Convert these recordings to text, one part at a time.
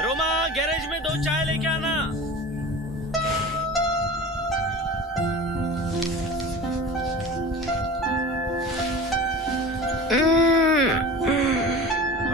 Roma, garage में 2 चाय लेके आना।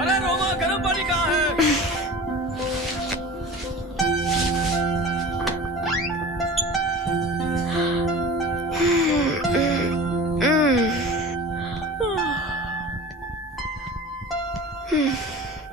अरे रोमा, गर्म पानी कहाँ है?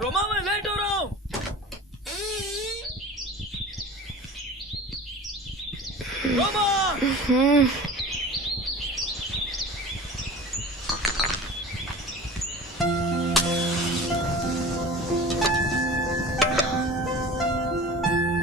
रोमा, मैं लेट हो रहा हूँ। रोमा!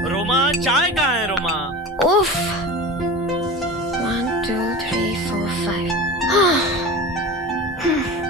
रोमा, चाय कहाँ है रोमा? उफ। 1 2 3 4 5।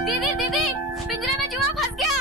दीदी दीदी, पिंजरे में चूहा फंस गया।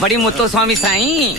बड़ी मुत्तो स्वामी साईं।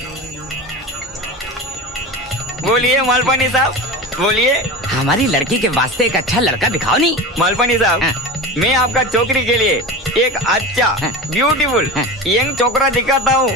बोलिए मालपानी साहब, बोलिए। हमारी लड़की के वास्ते एक अच्छा लड़का दिखाओ नहीं। मालपानी साहब, मैं आपका छोकरी के लिए एक अच्छा ब्यूटीफुल यंग छोकरा दिखाता हूँ।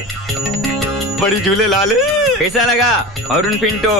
बड़ी झूले लाल। कैसा लगा? Arun Pinto,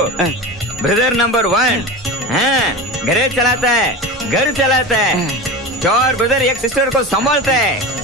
brother number 1। घर चलाता है, घर चलाता है। 4 ब्रदर एक सिस्टर को संभालता है।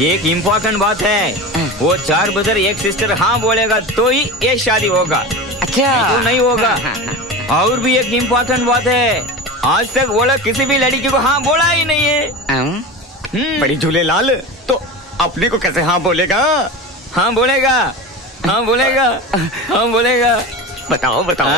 एक इम्पोर्टेंट बात है, वो 4 ब्रदर एक सिस्टर हाँ बोलेगा तो ही ये शादी होगा, अच्छा तो नहीं होगा। और भी एक इम्पोर्टेंट बात है, आज तक वो लोग किसी भी लड़की को हाँ बोला ही नहीं है। बड़ी झूले लाल, तो अपने को कैसे हाँ बोलेगा? हाँ बोलेगा, हाँ बोलेगा, हाँ बोलेगा। बताओ बताओ।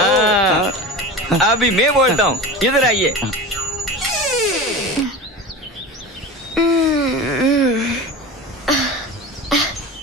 अभी मैं बोलता हूँ, इधर आइए।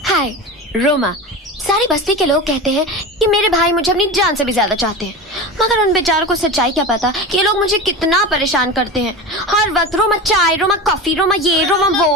हाय रोमा, सारी बस्ती के लोग कहते हैं कि मेरे भाई मुझे अपनी जान से भी ज्यादा चाहते हैं, मगर उन बेचारों को सच्चाई क्या पता कि ये लोग मुझे कितना परेशान करते हैं। हर वक्त रोमा चाय, रोमा कॉफी, रोमा ये, रोमा वो।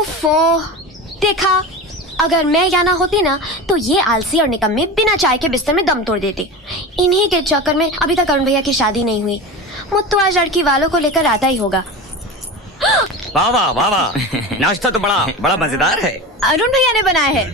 उफ़ो, देखा, अगर मैं यहाँ ना होती ना तो ये आलसी और निकम्मे बिना चाय के बिस्तर में दम तोड़ देते। इन्हीं के चक्कर में अभी तक अरुण भैया की शादी नहीं हुई। मुत्तू आज लड़की वालों को लेकर आता ही होगा। वाह वाह वाह वाह, नाश्ता तो बड़ा बड़ा मजेदार है। अरुण भैया ने बनाया है।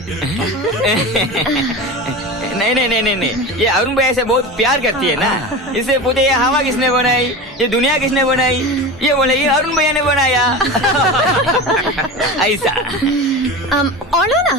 नहीं नहीं नहीं नहीं, ये अरुण भैया से बहुत प्यार करती है ना, इससे पूछे ये हवा किसने बनाई, ये दुनिया किसने बनाई, ये बोले ये अरुण भैया ने बनाया। ऐसा और लो ना,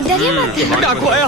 डरिए मत। डाकू आया।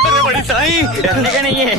अरे बड़ी साईं, डरने का नहीं है।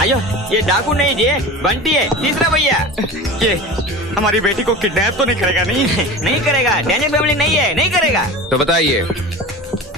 आयो, ये डाकू नहीं जी, बंटी है, तीसरा भैया। ये हमारी बेटी को किडनैप तो नहीं करेगा? नहीं नहीं करेगा, डैनियल फैमिली नहीं है, नहीं करेगा। तो बताइए,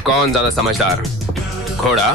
कौन ज्यादा समझदार, घोड़ा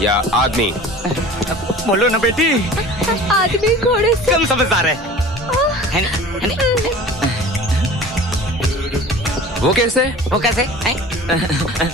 या आदमी? बोलो ना बेटी। आदमी घोड़े से कम समझदार है। वो कैसे? वो कैसे?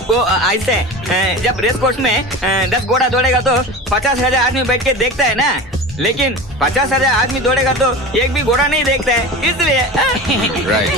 वो ऐसे, जब रेस कोर्स में 10 घोड़ा दौड़ेगा तो 50,000 आदमी बैठ के देखता है ना, लेकिन 50,000 आदमी दौड़ेगा तो एक भी घोड़ा नहीं देखता है, इसलिए। राइट।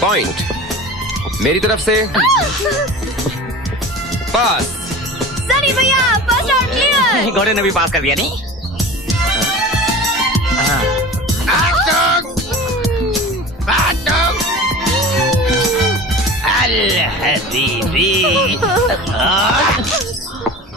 पॉइंट मेरी तरफ से। पास। सनी भैया, फर्स्ट आउट क्लियर। घोड़े ने भी पास कर दिया नहीं?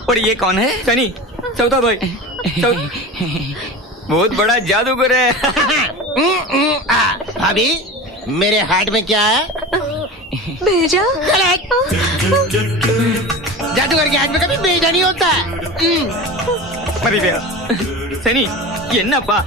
और ये कौन है? सनी, चौथा भाई, बहुत बड़ा जादूगर है। भाभी, मेरे हार्ट में क्या है? भेजा। जादूगर के हाथ में कभी भेजा नहीं होता है। मरी गया। सनी, ये नपा,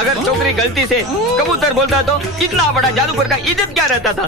अगर छोकरी गलती से कबूतर बोलता तो इतना बड़ा जादूगर का इज्जत क्या रहता था?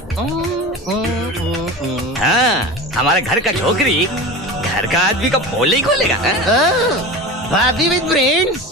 हाँ, हमारे घर का छोकरी घर का आदमी का पोल ही खोलेगा। भाभी विद ब्रेन्स।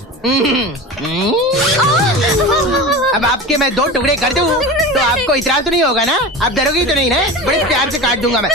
अब आपके मैं 2 टुकड़े कर दूं तो आपको इतराज तो नहीं होगा ना? आप डरोगी तो नहीं ना? बड़े प्यार से काट दूंगा मैं।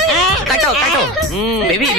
काटो काटो। बेबी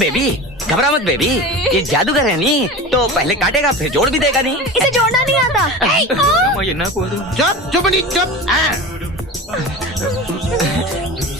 बेबी, घबरा मत बेबी, ये जादूगर है नहीं तो पहले काटेगा फिर जोड़ भी देगा नहीं। इसे जोड़ना नहीं आता। ये ना बोलो चुप चुप नहीं चुप।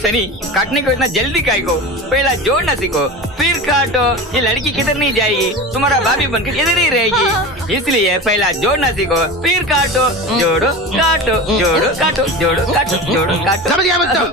सनी, काटने को इतना जल्दी काहे को? पहला जोड़ना सीखो फिर काटो। ये लड़की किधर नहीं जाएगी, तुम्हारा भाभी बनकर इधर ही रहेगी। इसलिए पहला जोड़ना सीखो फिर काटो। जोड़ो काटो, जोड़ो काटो, जोड़ो काटो, जोड़ो काटो। समझ गया मत तो।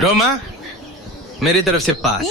रोमा, मेरी तरफ से पास। ये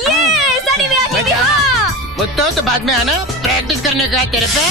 सनी भैया की विवाह। मुत्तो तो बाद में आना प्रैक्टिस करने का तेरे पे।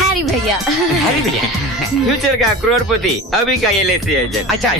हैरी भैया। हैरी भैया, फ्यूचर का करोड़पति, अभी का एलआईसी एजेंट। अच्छा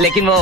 लेकिन वो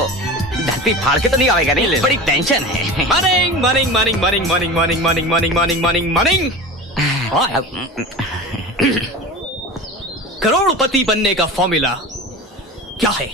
धरती फाड़ के तो नहीं आएगा नहीं, बड़ी टेंशन है। Morning morning morning morning morning morning morning morning morning morning morning. करोड़पति बनने का फॉर्मूला क्या है?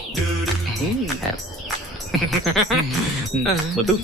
Madhu,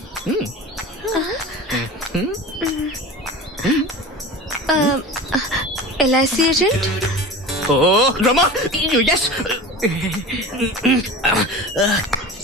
LIC agent. Oh Rama, yes.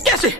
कैसे?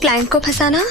क्लाइंट को फंसाना।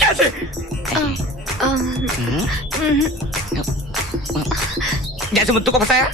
कैसे? जैसे मुत्तू को फंसाया।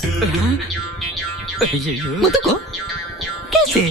मुत्तू को कैसे?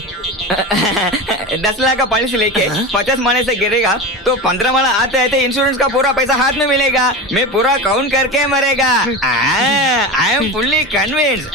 10 लाख का पॉलिसी लेके 50 माले से गिरेगा तो 15 माला आते आते इंश्योरेंस का पूरा पैसा हाथ में मिलेगा। मैं पूरा काउंट करके मरेगा। I am fully convinced.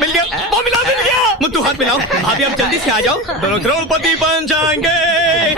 मिल गया, वो मिल गया। मुत्तू हाथ मिलाओ, अभी आप जल्दी से आ जाओ, दोनों करोड़पति बन जाएंगे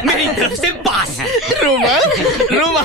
मेरी तरफ से पास। रोमा रोमा।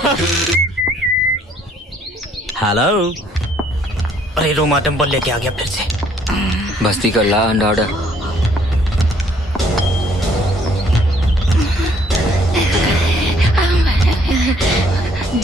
हेलो। अरे रोमा डंबल लेके आ गया फिर से। बस्ती का लॉ एंड ऑर्डर।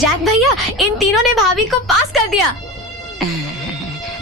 जैक भैया, इन तीनों ने भाभी को पास कर दिया।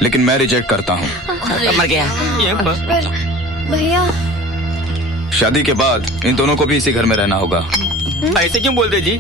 लेकिन मैं रिजेक्ट करता हूँ। मर गया। भैया, शादी के बाद इन दोनों को भी इसी घर में रहना होगा। ऐसे क्यों बोलते जी?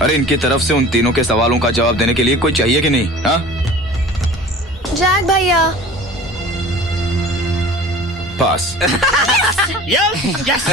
अरे इनकी तरफ से उन तीनों के सवालों का जवाब देने के लिए कोई चाहिए कि नहीं? हाँ? जैक भैया। पास। Yes yes.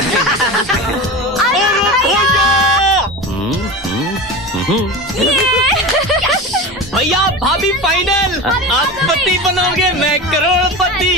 भैया भाभी फाइनल, आप पति बनोगे, मैं करोड़पति।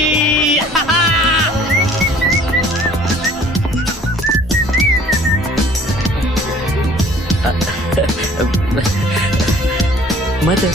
मदर,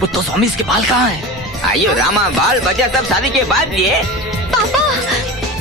पुत्तो स्वामी इसके बाल कहाँ हैं? आइयो रामा, बाल बचा सब शादी के बाद लिए। पापा।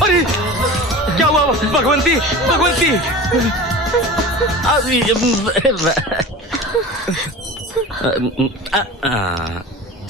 अरे क्या हुआ? भगवंती भगवंती।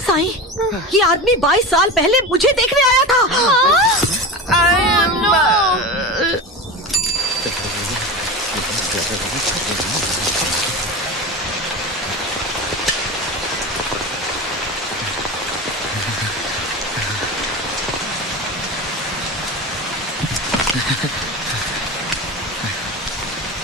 साईं, ये आदमी 22 साल पहले मुझे देखने आया था।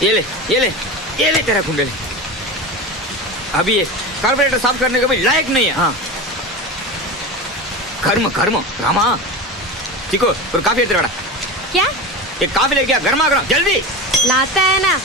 ये ले ये ले ये ले तेरा कुंडली। अभी ये कार्बोरेटर साफ करने का भी लायक नहीं है। हाँ, कर्म कर्म रामा। ठीक हो, और काफी तेरा क्या? एक काफी ले गया, गर्मा गर्म जल्दी लाता है ना।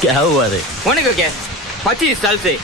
क्या हुआ रे? होने को क्या? 25 साल से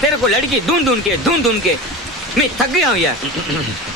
तेरे को लड़की ढूंढ ढूंढ के मैं थक गया हूँ यार।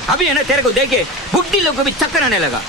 अभी है ना, तेरे को देख के बुढ़ी लोग को भी चक्कर आने लगा।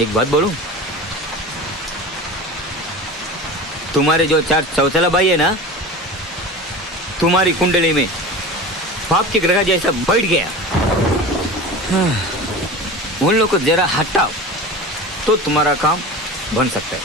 एक बात बोलूं, तुम्हारे जो 4 चौथला भाई है ना, तुम्हारी कुंडली में पाप के ग्रह जैसा बैठ गया। उन लोग को जरा हटाओ तो तुम्हारा काम बन सकता है।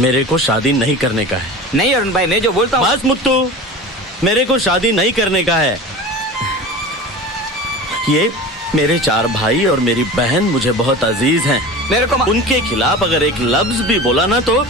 मेरे को शादी नहीं करने का है। नहीं अरुण भाई, मैं जो बोलता हूँ। बस मुत्तू, मेरे को शादी नहीं करने का है। ये मेरे 4 भाई और मेरी बहन मुझे बहुत अजीज हैं। मेरे को उनके खिलाफ अगर एक लफ्ज भी बोला ना तो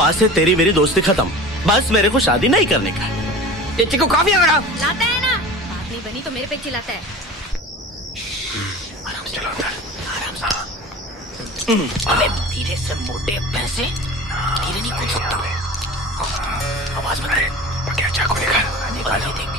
आज से तेरी मेरी दोस्ती खत्म। बस मेरे को शादी नहीं करने का है। ये चिकू कॉफी वगैरह लाता है ना, बात नहीं बनी तो मेरे पे चिल्लाता है। अबे धीरे से मोटे पैसे, धीरे नहीं कूद सकता। आवाज मत दे। क्या चाकू निकाल निकाल ये देख।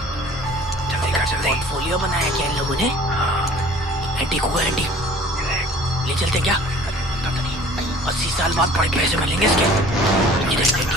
जल्दी कर जल्दी। पोर्टफोलियो बनाया क्या इन लोगों ने? एंटीक हुआ एंटीक। ले चलते क्या? 80 साल बाद बड़े पैसे मिलेंगे इसके। ये देख एंटीक।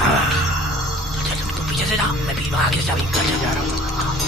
चल तू पीछे से जा, मैं भी आगे से जा रहा हूँ।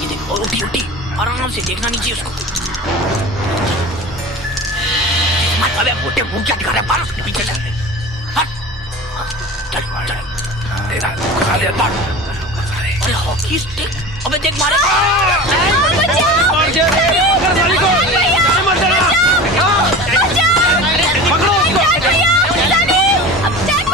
ये देख और उठी उठी, आराम से देखना नहीं चाहिए उसको। अबे मोटे मुंह क्या दिखा रहा है? मार उसके पीछे चल। चल चल। अरे हॉकी स्टिक, अबे देख मारे।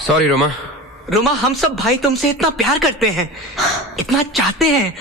सॉरी रोमा। रोमा, हम सब भाई तुमसे इतना प्यार करते हैं, इतना चाहते हैं,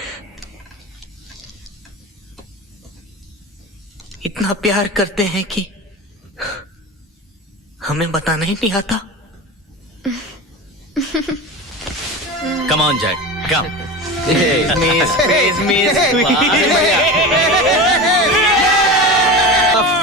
इतना प्यार करते हैं कि हमें बताना ही नहीं आता। कम ऑन जैक, कम।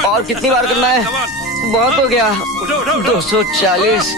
और कितनी बार करना है? बहुत हो गया। 240।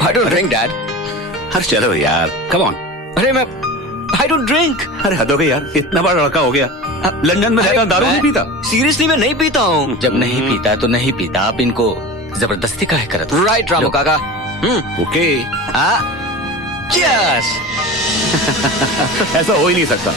I don't drink, Dad. हर चलो यार, कम ऑन। अरे मैं I don't drink. अरे हद हो गई यार, इतना बड़ा लड़का हो गया, लंदन में रहता दारू नहीं पीता। सीरियसली मैं नहीं पीता हूँ। जब नहीं पीता है तो नहीं पीता, आप इनको जबरदस्ती काहे करत हो? राइट रामू काका। ओके। Cheers. ऐसा हो ही नहीं सकता।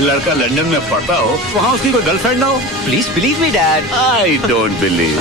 लड़का लंदन में पढ़ता हो, वहाँ उसकी कोई गर्लफ्रेंड ना हो। Please believe me, Dad. I don't believe.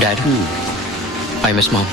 Dad, I miss mom.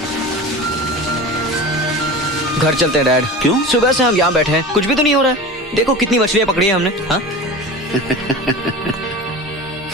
घर चलते हैं डैड। क्यों? सुबह से हम यहाँ बैठे हैं, कुछ भी तो नहीं हो रहा है। देखो कितनी मछलियाँ पकड़ी है हमने। हाँ?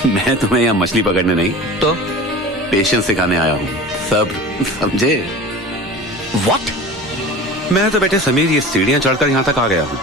मैं तुम्हें यहाँ मछली पकड़ने नहीं तो पेशेंस सिखाने आया हूँ। सब समझे? What? मैं तो बेटे समीर ये सीढ़ियाँ चढ़कर यहाँ तक आ गया हूँ।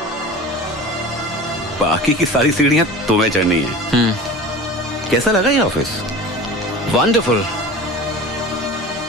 बाकी की सारी सीढ़ियाँ तुम्हें चढ़नी है। कैसा लगा ये ऑफिस? Wonderful.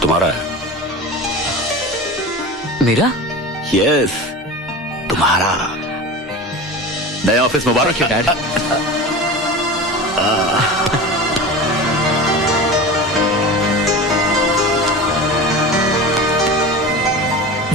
तुम्हारा है? मेरा? यस, तुम्हारा। नया ऑफिस मुबारक है डैड।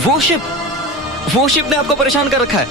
वो शिप ने आपको परेशान कर रखा है।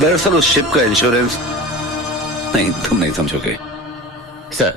दरअसल उस शिप का इंश्योरेंस नहीं, तुम नहीं समझोगे। सर,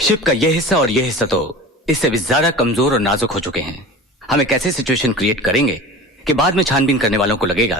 शिप का यह हिस्सा और यह हिस्सा तो इससे भी ज्यादा कमजोर और नाजुक हो चुके हैं। हम एक ऐसी सिचुएशन क्रिएट करेंगे कि बाद में छानबीन करने वालों को लगेगा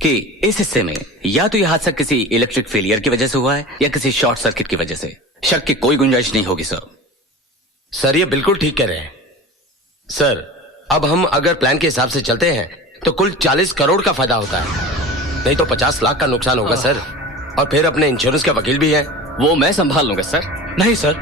कि इस हिस्से में या तो यह हादसा किसी इलेक्ट्रिक फेलियर की वजह से हुआ है या किसी शॉर्ट सर्किट की वजह से। शक की कोई गुंजाइश नहीं होगी सर। सर ये बिल्कुल ठीक कह रहे हैं। सर अब हम अगर प्लान के हिसाब से चलते हैं तो कुल 40 करोड़ का फायदा होता है, नहीं तो 50 लाख का नुकसान होगा सर। और फिर अपने इंश्योरेंस के वकील भी हैं। वो मैं संभाल लूंगा सर। नहीं सर,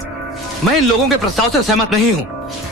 मैं इन लोगों के प्रस्ताव से सहमत नहीं हूँ।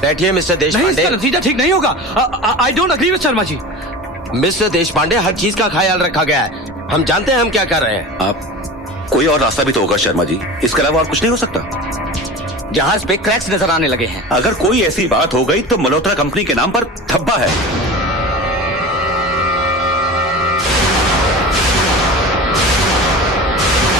बैठिए मिस्टर नहीं, देशपांडे। इसका नतीजा ठीक नहीं होगा। I don't agree with Sharma ji. Mister Deshpande, हर चीज का ख्याल रखा गया है। हम जानते हैं हम क्या कर रहे हैं। आप कोई और रास्ता भी तो होगा शर्मा जी, इसके अलावा और कुछ नहीं हो सकता। जहाज पे क्रैक्स नजर आने लगे हैं। अगर कोई ऐसी बात हो गई तो मल्होत्रा कंपनी के नाम पर धब्बा है।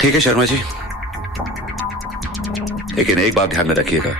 ठीक है शर्मा जी, लेकिन एक बात ध्यान में रखिएगा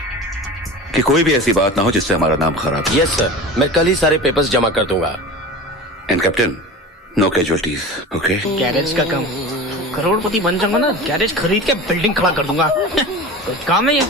कि कोई भी ऐसी बात ना हो जिससे हमारा नाम खराब हो। यस सर, मैं कल ही सारे पेपर्स जमा कर दूंगा। And captain, no casualties, okay? Garage का काम, करोड़पति बन जाऊंगा ना, गैरेज खरीद के बिल्डिंग खड़ा कर दूंगा। कोई काम है ये?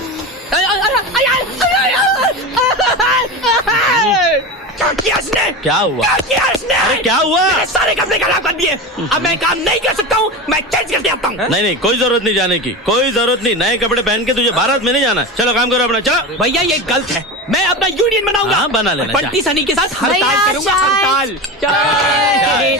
क्या किया इसने? क्या हुआ? क्या किया इसने? अरे क्या हुआ? मेरे सारे कपड़े खराब कर दिए। अब मैं काम नहीं कर सकता हूँ, मैं चेंज करके आता हूँ। नहीं नहीं, कोई जरूरत नहीं जाने की, कोई जरूरत नहीं। नए कपड़े पहन के तुझे भारत में नहीं जाना। चलो काम करो अपना, चलो। भैया ये गलत है, मैं अपना यूनियन बनाऊंगा। हाँ, बना लेना। बंटी सनी के साथ हड़ताल करूंगा, हड़ताल। चाय।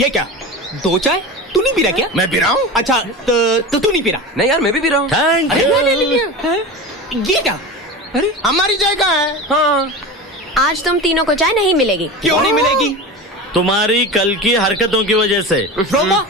ये क्या, 2 चाय? तू नहीं पी रहा क्या? मैं पी रहा हूँ। अच्छा तो तू नहीं पी रहा? नहीं यार, मैं भी पी रहा हूँ। थैंक अरे यू। मैंने ले लिया। ये क्या? अरे हमारी जगह है। हाँ, आज तुम तीनों को चाय नहीं मिलेगी। क्यों नहीं मिलेगी? तुम्हारी कल की हरकतों की वजह से। रोमा,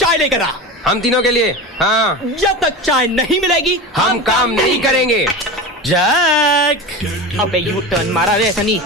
चाय लेकर आ। हम तीनों के लिए। हाँ, जब तक चाय नहीं मिलेगी हम काम नहीं करेंगे। जैक, अबे यू टर्न मारा रे सनी।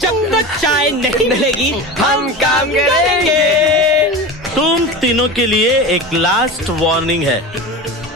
जब तक चाय नहीं मिलेगी हम काम करेंगे। तुम तीनों के लिए एक लास्ट वार्निंग है।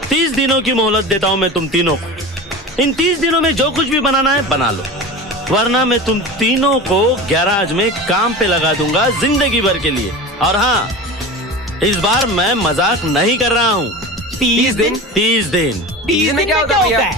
30 दिनों की मोहलत देता हूं मैं तुम तीनों को। इन 30 दिनों में जो कुछ भी बनाना है बना लो, वरना मैं तुम तीनों को गैराज में काम पे लगा दूंगा जिंदगी भर के लिए। और हाँ, इस बार मैं मजाक नहीं कर रहा हूँ। 30 दिन? 30 दिन। 30 दिन क्या होता है?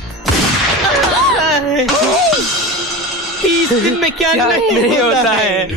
30 दिन में क्या नहीं होता है?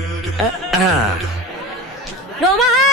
रोमा हाय।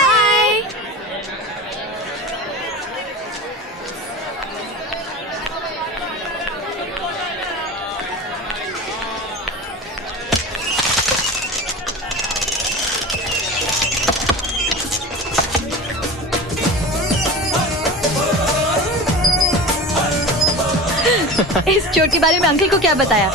इस चोट के बारे में अंकल को क्या बताया?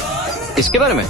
इसके बारे में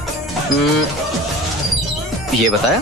ये बताया?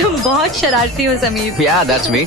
तुम बहुत शरारती हो समीर। Yeah, that's me.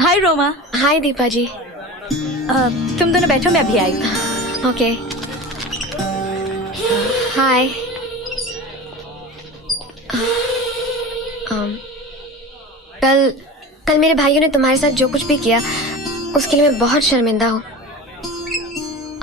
हाय रोमा। हाय दीपा जी। तुम दोनों बैठो, मैं अभी आई। ओके। हाय। कल मेरे भाइयों ने तुम्हारे साथ जो कुछ भी किया उसके लिए मैं बहुत शर्मिंदा हूँ।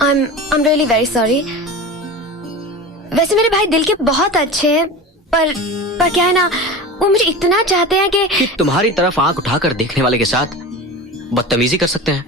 I'm really very sorry। वैसे मेरे भाई दिल के बहुत अच्छे हैं, पर क्या है ना, वो मुझे इतना चाहते हैं कि तुम्हारी तरफ आंख उठाकर देखने वाले के साथ बदतमीजी कर सकते हैं,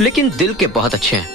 लेकिन दिल के बहुत अच्छे हैं।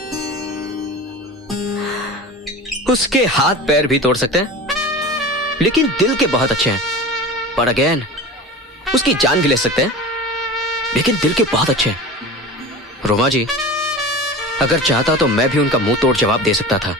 उसके हाथ पैर भी तोड़ सकते हैं, लेकिन दिल के बहुत अच्छे हैं। पर अगेन, उसकी जान भी ले सकते हैं, लेकिन दिल के बहुत अच्छे हैं। रोमा जी, अगर चाहता तो मैं भी उनका मुंह तोड़ जवाब दे सकता था।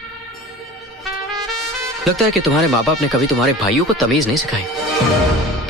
लगता है कि तुम्हारे माँ बाप ने कभी तुम्हारे भाइयों को तमीज नहीं सिखाई,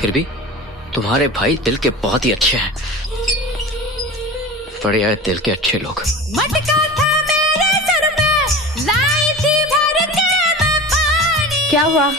फिर भी तुम्हारे भाई दिल के बहुत ही अच्छे हैं। बड़े आए दिल के अच्छे लोग। क्या हुआ?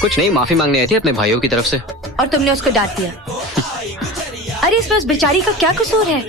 कुछ नहीं, माफी मांगने आई थी अपने भाइयों की तरफ से। और तुमने उसको डांट दिया? अरे इस बस बेचारी का क्या कसूर है?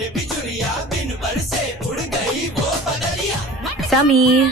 समीर,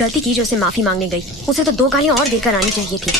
गलती की जो उसे माफी मांगने गई, उसे तो 2 गालियां और देकर आनी चाहिए थी।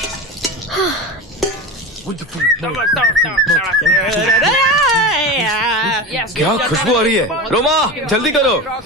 क्या खुशबू आ रही है? रोमा, जल्दी करो। क्या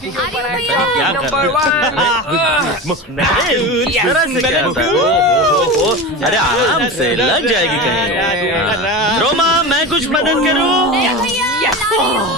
अरे आराम से, लग जाएगी कहीं। रोमा, मैं कुछ मदद करूं?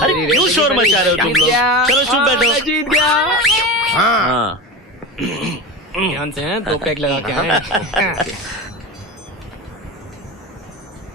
अरे क्यों शोर मचा रहे हो तुम लोग? चलो चुप बैठो। जीत गया। हाँ, ध्यान से हैं, 2 पैक लगा के आए।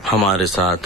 हमारे साथ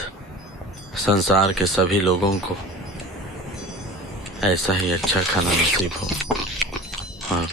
संसार के सभी लोगों को ऐसा ही अच्छा खाना नसीब हो। हाँ।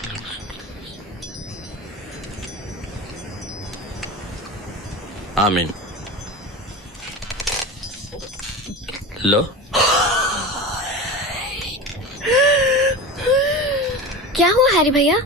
आमीन। लो। क्या हुआ हैरी भैया?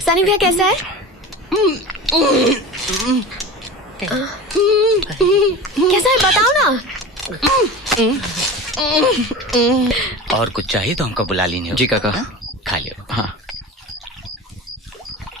सनी भैया कैसा है? कैसा है बताओ ना। और कुछ चाहिए तो हमको बुला लीजिए। जी काका। खा लियो। हाँ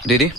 दीदी।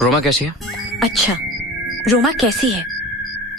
रोमा कैसी है? अच्छा, रोमा कैसी है?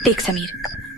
देख समीर,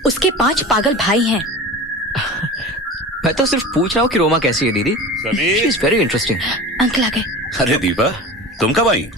उसके 5 पागल भाई हैं। मैं तो सिर्फ पूछ रहा हूँ कि रोमा कैसी है दीदी। Sameer. She is very interesting। Uncle आ गए। अरे दीपा, तुम कब आई?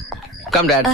कम डैड।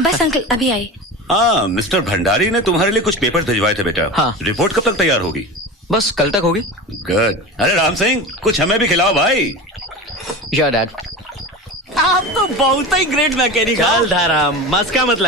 बस अंकल अभी आए। हाँ, मिस्टर भंडारी ने तुम्हारे लिए कुछ पेपर भिजवाए थे बेटा। हाँ। रिपोर्ट कब तक तैयार होगी? बस कल तक होगी। गुड। अरे राम सिंह, कुछ हमें भी खिलाओ भाई। या डैड। आप तो बहुत ही ग्रेट मैकेनिक हो। चल धारा, मस्का मत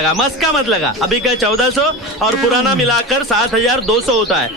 लगा। अभी का 1400 और पुराना मिलाकर 7200 होता है।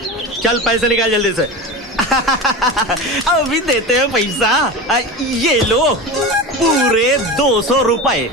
चल पैसे निकाल जल्दी से। अभी देते हैं पैसा। ये लो पूरे 200 रुपए।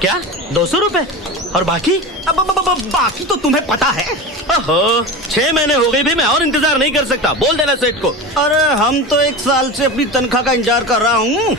क्या 200 रुपए? और बाकी? बाकी तो तुम्हें पता है। ओहो, 6 महीने हो गए भी, मैं और इंतजार नहीं कर सकता। बोल देना सेठ को। अरे हम तो 1 साल से अपनी तनख्वाह का इंतजार कर रहा हूँ।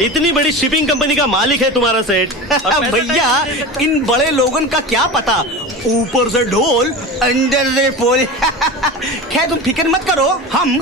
इतनी बड़ी शिपिंग कंपनी का मालिक है तुम्हारा सेठ। भैया इन बड़े लोगों का क्या पता, ऊपर से ढोल अंदर से पोल। खैर तुम फिक्र मत करो, हम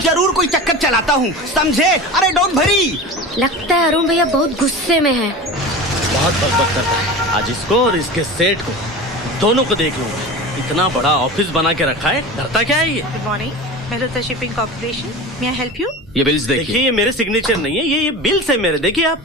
जरूर कोई चक्कर चलाता हूँ, समझे? अरे डोंट वरी। लगता है अरुण भैया बहुत गुस्से में हैं। बहुत बकबक करता है। आज इसको और इसके सेठ को दोनों को देख लूंगा। इतना बड़ा ऑफिस बना के रखा है, डरता क्या है ये? Good morning, Mehta shipping corporation, may I help you? ये बिल्स देखिए, ये मेरे सिग्नेचर नहीं है, ये बिल्स है मेरे। देखिए आप।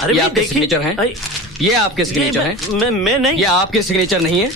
अरे ये आपके सिग्नेचर हैं? ये आपके सिग्नेचर हैं? मैं नहीं। ये आपके सिग्नेचर नहीं है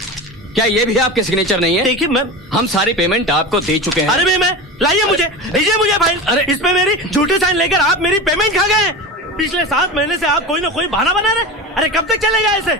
क्या? ये भी आपके सिग्नेचर नहीं है? देखिए मैं, हम सारी पेमेंट आपको दे चुके हैं। अरे मैं लाइए मुझे, दीजिए मुझे फाइल। अरे इसमें मेरी झूठे साइन लेकर आप मेरी पेमेंट खा गए। पिछले 7 महीने से आप कोई ना कोई बहाना बना रहे। अरे कब तक चलेगा ऐसे?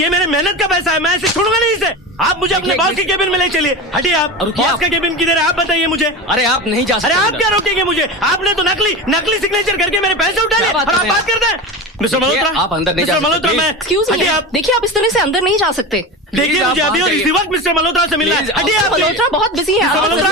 ये मेरे मेहनत का पैसा है, मैं ऐसे छोड़ूंगा नहीं इसे। आप मुझे अपने बॉस के केबिन में ले चलिए। हटिए आप। बॉस का केबिन किधर है आप बताइए मुझे। अरे आप नहीं जा सकते। अरे आप क्या रोकेंगे मुझे? आपने तो नकली सिग्नेचर करके मेरे पैसे उठा लिए और आप बात करते हैं। मिस्टर मल्होत्रा, आप अंदर नहीं जा सकते। मल्होत्रा, मैं एक्सक्यूज मी, देखिए आप इस तरह से अंदर नहीं जा सकते। देखिए मुझे अभी और इसी वक्त मिस्टर मल्होत्रा से मिलना है। हटिए आप। मल्होत्रा बहुत बिजी है,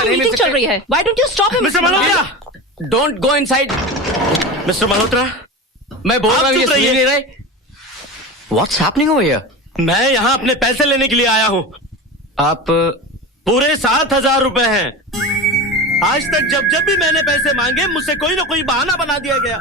मीटिंग चल रही है। Why don't you stop him? Mister Malhotra, don't go inside. Mister Malhotra, मैं बोल रहा हूँ, ये सुन नहीं रहे। What's happening over here? मैं यहाँ अपने पैसे लेने के लिए आया हूँ। आप पूरे 7000 रुपए हैं। आज तक जब भी मैंने पैसे मांगे मुझसे कोई ना कोई बहाना बना दिया गया।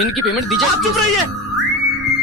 इनकी पेमेंट दीजिए। आप चुप रहिए।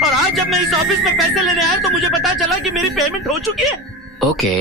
और आज जब मैं इस ऑफिस में पैसे लेने आया तो मुझे पता चला कि मेरी पेमेंट हो चुकी है। ओके,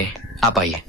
आप आइए।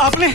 आपने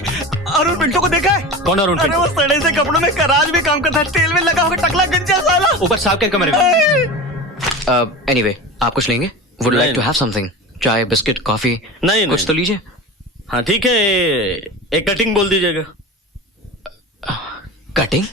अरुण पिंटो को देखा है? कौन अरुण पिंटो? अरे वो सड़े से कपड़ों में कराज में काम करता है, तेल में लगा होगा, टकला गंजा साला। ऊपर साहब के कमरे में। एनीवे, आप कुछ लेंगे? Would like to have something? चाय, बिस्किट, कॉफी? नहीं, कुछ तो लीजिए। हाँ ठीक है, एक कटिंग बोल दीजिएगा। Cutting?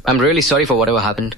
I am really sorry for whatever happened.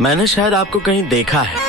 मैंने शायद आपको कहीं देखा है।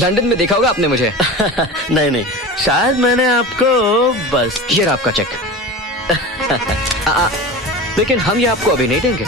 लंदन में देखा होगा आपने मुझे। नहीं, शायद मैंने आपको बस। ये आपका चेक। लेकिन हम ये आपको अभी नहीं देंगे,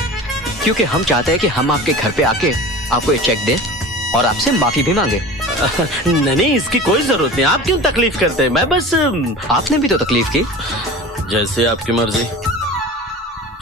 क्योंकि हम चाहते हैं कि हम आपके घर पे आके आपको ये चेक दें और आपसे माफी भी मांगे। नहीं, इसकी कोई जरूरत नहीं। आप क्यों तकलीफ करते हैं? मैं बस। आपने भी तो तकलीफ की। जैसे आपकी मर्जी।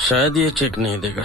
शायद ये चेक नहीं देगा।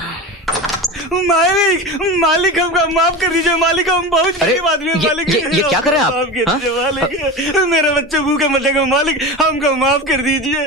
मालिक हमको माफ कर दीजिए। मालिक, हम बहुत गरीब आदमी हैं। मालिक, ये क्या कर रहे हैं आप? माफ कर दीजिए मालिक। मेरे बच्चे भूखे मरेंगे मालिक, हमको माफ कर दीजिए।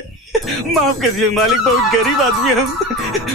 माफ कर दीजिए मालिक, बहुत गरीब आदमी हम।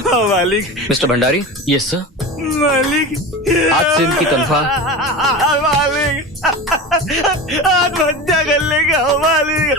हाँ मालिक। मिस्टर भंडारी। Yes sir. मालिक, आज से इनकी तनख्वाह। मालिक, आत्महत्या कर लेगा मालिक।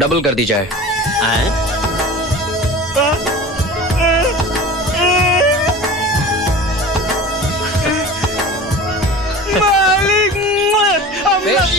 डबल कर दी जाए।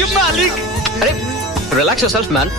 मालिक, अरे रिलैक्स योरसेल्फ मैन।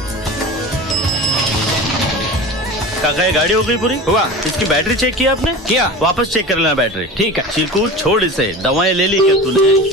काका, ये गाड़ी हो गई पूरी? हुआ। इसकी बैटरी चेक किया आपने? किया। वापस चेक कर लेना बैटरी। ठीक है। चीकू छोड़ इसे। दवाएं ले ली क्या तूने?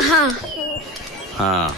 हाँ,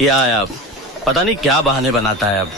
ये आया। अब पता नहीं क्या बहाने बनाता है अब।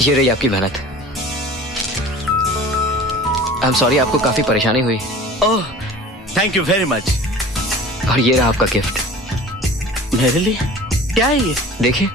ये रही आपकी मेहनत। आई एम सॉरी, आपको काफी परेशानी हुई। Oh thank you very much. और ये रहा आपका गिफ्ट। मेरे लिए? क्या है ये? देखिए।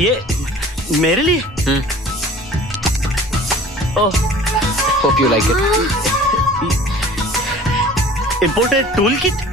ये मेरे लिए? Oh, hope you like it. Imported tool kit?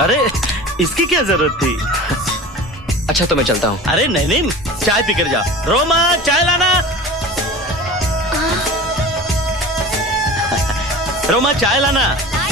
अरे इसकी क्या जरूरत थी? अच्छा तो मैं चलता हूँ। अरे नहीं नहीं, चाय पीकर जा। रोमा चाय लाना। रोमा चाय लाना।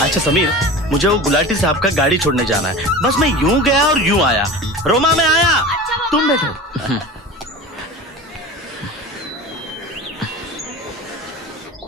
अच्छा समीर, मुझे वो गुलाटी साहब का गाड़ी छोड़ने जाना है। बस मैं यूं गया और यूं आया। रोमा मैं आया, तुम बैठो।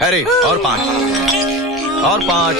अरे और 5 और 5।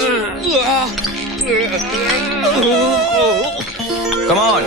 Come on.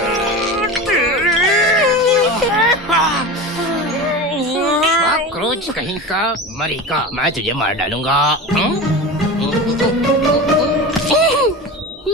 क्रोच कहीं का मरी का, मैं तुझे मार डालूंगा।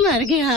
मर गया।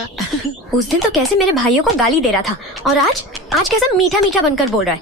उस दिन तो कैसे मेरे भाइयों को गाली दे रहा था, और आज कैसा मीठा मीठा बनकर बोल रहा है।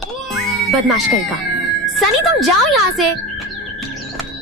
बदमाश कहीं का। सनी तुम जाओ यहाँ से,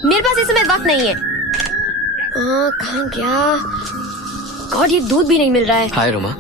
मेरे पास इस समय वक्त नहीं है। कहाँ गया? गॉड, ये दूध भी नहीं मिल रहा है। हाय रोमा।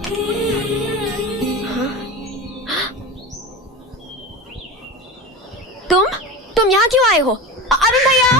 तुम यहाँ क्यों आए हो? अरुण भैया।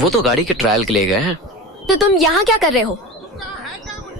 वो तो गाड़ी के ट्रायल के लिए गए हैं। तो तुम यहाँ क्या कर रहे हो?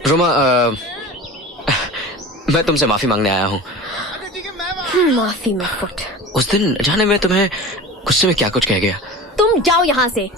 रोमा, मैं तुमसे माफी मांगने आया हूँ। माफी मत फुट। उस दिन जाने में तुम्हें गुस्से में क्या कुछ कह गया। तुम जाओ यहाँ से।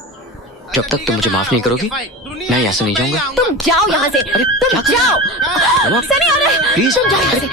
जब तक तुम मुझे माफ नहीं करोगी मैं यहाँ से नहीं जाऊंगा। तुम जाओ यहाँ से। तुम जाओ। सनी आ रहे। प्लीज तुम जाओ यहाँ से।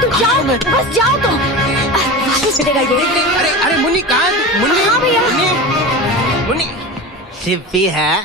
तुम जाओ, बस जाओ तुम। वापस मिलेगा ये। अरे मुन्नी कहाँ? मुन्नी। हाँ भैया। मुन्नी सिप्पी है।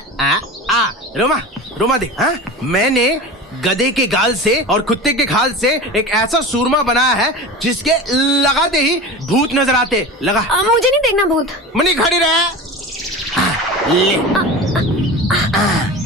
रोमा देख, हाँ मैंने गधे के गाल से और कुत्ते के खाल से एक ऐसा सूरमा बनाया है जिसके लगाते ही भूत नजर आते। लगा। मुझे नहीं देखना भूत। मुन्नी खड़ी रहे। ले।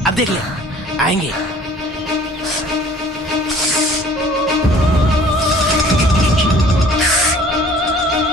अब देख ले, आएंगे।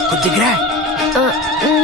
कुछ दिख रहा है?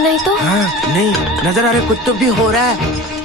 नहीं तो। हाँ, नहीं नजर आ रहा, कुछ तो भी हो रहा है।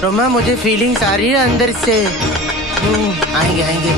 रोमा मुझे फीलिंग्स आ रही है अंदर से। आएंगे आएंगे।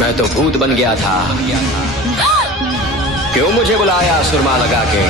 मैं तो भूत बन गया था। क्यों मुझे बुलाया सुरमा लगा के?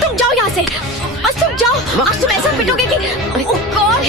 तुम जाओ यहाँ से, बस तुम जाओ। आज तुम ऐसा पिटोगे कि ओह गॉड।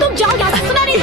तुम जाओ यहाँ से। सुना नहीं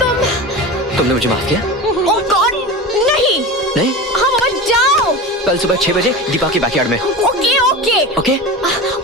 तुमने? तुमने मुझे माफ किया? ओह गॉड, नहीं। नहीं? हाँ बाबा जाओ। कल सुबह 6 बजे दीपा के बैकयार्ड में। ओके ओके ओके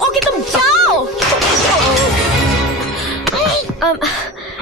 ओके, तुम जाओ।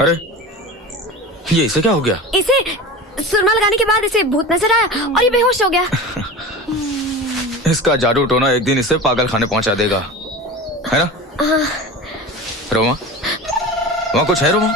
अरे ये इसे क्या हो गया? इसे सुरमा लगाने के बाद इसे भूत नजर आया और ये बेहोश हो गया। इसका जादू टोना एक दिन इसे पागल खाने पहुंचा देगा, है ना? रोमा, वहाँ कुछ है रोमा?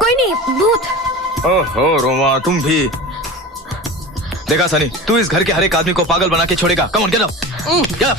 कोई नहीं, भूत। ओहो रोमा, तुम भी। देखा सनी, तू इस घर के हर एक आदमी को पागल बना के छोड़ेगा। Come on, get up, get up,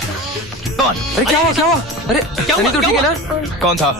come on. अरे क्या हुआ? अरे क्या हुआ? तो ठीक है ना? कौन था?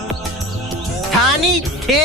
थानी थे।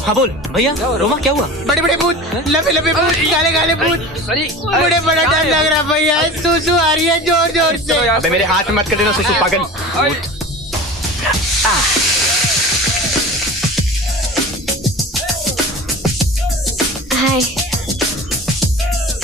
हाँ बोल भैया। रोमा क्या हुआ? बड़े बड़े भूत, लंबे लंबे भूत, काले काले भूत। बड़े बड़ा डर लग रहा भैया। सुसु आ रही है जोर जोर से। अबे मेरे हाथ में मत कर देना सुसु, पागल। हाय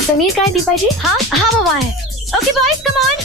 समीर, का है दीपा जी? हाँ वो वहाँ है। Okay boys, come on.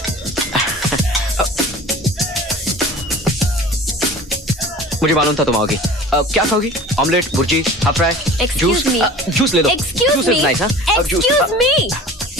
मुझे मालूम था तुम आओगी। क्या खाओगी? Omelette, bhurji, half fry, juice? Juice ले लो। Excuse me.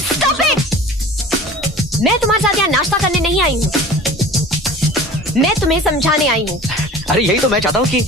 Stop it. मैं तुम्हारे साथ यहाँ नाश्ता करने नहीं आई हूँ, मैं तुम्हें समझाने आई हूँ। अरे यही तो मैं चाहता हूँ कि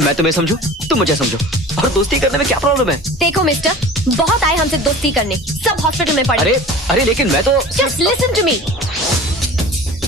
मैं तुम्हें समझूं, तुम मुझे समझो। और दोस्ती करने में क्या प्रॉब्लम है? देखो मिस्टर, बहुत आए हमसे दोस्ती करने, सब हॉस्पिटल में पड़े। अरे लेकिन मैं तो Just listen to me.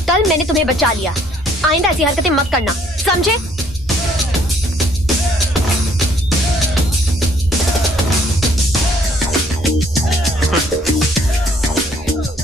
कल मैंने तुम्हें बचा लिया, आइंदा ऐसी हरकतें मत करना, समझे?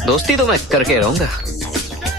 दोस्ती तो मैं करके रहूंगा।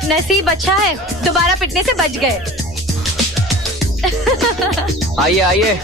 नसीब अच्छा है, दोबारा पिटने से बच गए। आइए आइए,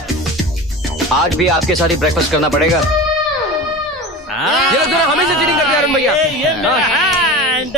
आज भी आपके साथ ही ब्रेकफास्ट करना पड़ेगा। ये लोग दोनों हमेशा चीटिंग करते हैं अरुण भैया। ये मेरा हैंड।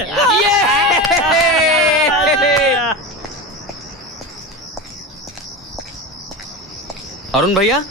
अरुण भैया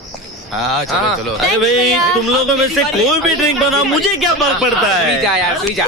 हाँ चलो चलो। अरे भाई तुम लोगों में से कोई भी ड्रिंक बनाओ, मुझे क्या फर्क पड़ता है? तू जा यार, तू जा।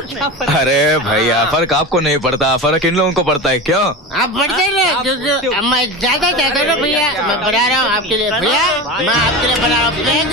अरे भैया फर्क आपको नहीं पड़ता, फर्क इन लोगों को पड़ता है। क्यों आप बढ़ते रहे, क्योंकि मैं ज्यादा चाहता हूँ भैया। मैं बना रहा हूँ आपके लिए भैया, मैं आपके लिए बना रहा हूँ बैग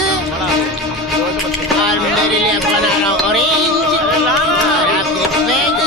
और मेरे लिए बना रहा हूँ ऑरेंज और आपके लिए बैग।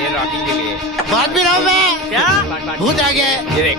ये रॉकिंग के लिए बहुत भी रहा हूँ मैं, क्या भूत आ गया। ये देख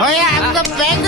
भैया आपका बैग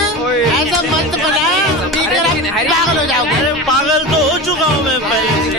ऐसा मस्त बनाया, पीकर आप पागल हो जाओगे। अरे पागल तो हो चुका हूँ मैं पहले से।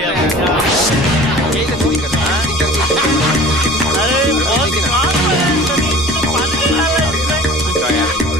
अरे बहुत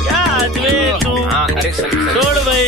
क्या आदमी तू? छोड़ भाई।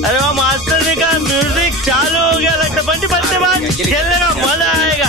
अरे वो मास्टर जी का म्यूजिक चालू हो गया, लगता बंटी बंटी बात खेलने का मजा आएगा।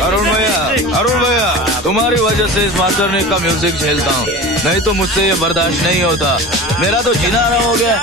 अरुण भैया तुम्हारी वजह से इस मास्टर ने का म्यूजिक झेलता हूँ, नहीं तो मुझसे ये बर्दाश्त नहीं होता। मेरा तो जीना आराम हो गया।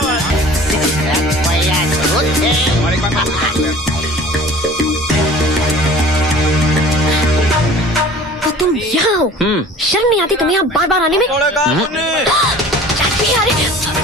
तो तुम यहाँ हो? शर्म नहीं आती तुम्हें यहाँ बार बार आने में?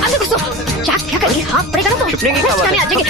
अरे कुछ क्या क्या करेंगे? हाँ पड़ेगा ना तो छुपने की क्या बात है? आ जाएंगे।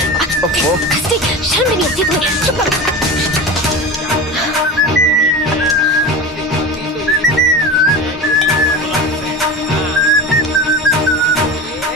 शर्म भी नहीं आती तुम्हें? चुप करो।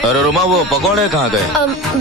अरे रुमा वो पकौड़े कहाँ गए?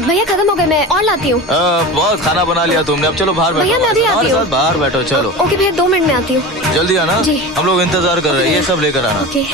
भैया खत्म हो गए, मैं और लाती हूँ। बहुत खाना बना लिया तुमने, अब चलो बाहर बैठो। भैया मैं अभी आती हूँ। बाहर बैठो चलो। ओके भैया 2 मिनट में आती हूँ। जल्दी आना, जी। हम लोग इंतजार कर रहे हैं, ये सब लेकर आना। ओके।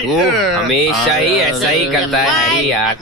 तू हमेशा ही ऐसा ही करता है हैरी यार।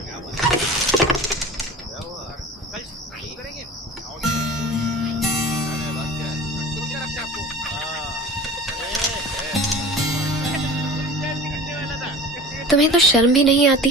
तुम्हें तो शर्म भी नहीं आती?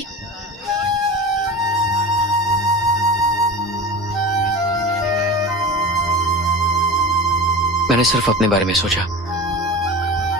मैंने सिर्फ अपने बारे में सोचा,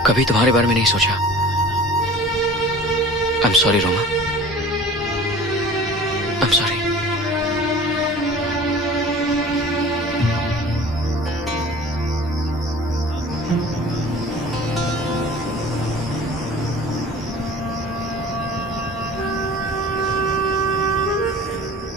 कभी तुम्हारे बारे में नहीं सोचा। I am sorry Roma, I am sorry.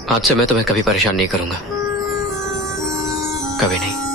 आज से मैं तुम्हें कभी परेशान नहीं करूंगा, कभी नहीं।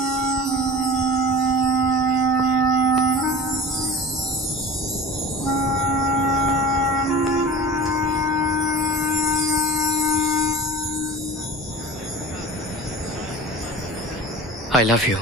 I love you.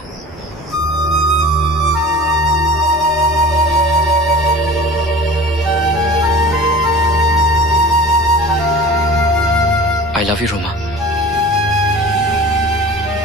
I love you, Roma.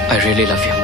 I really love you.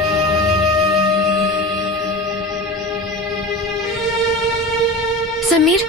Sameer,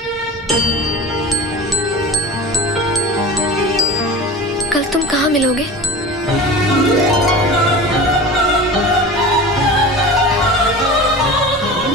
कल तुम कहाँ मिलोगे?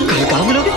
कल कहाँ मिलोगे?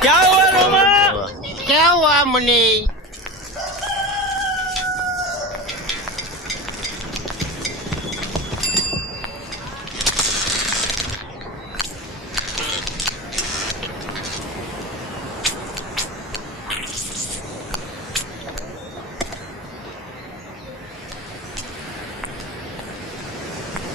क्या हुआ रोमा? क्या हुआ मुन्नी?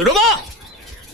रोमा,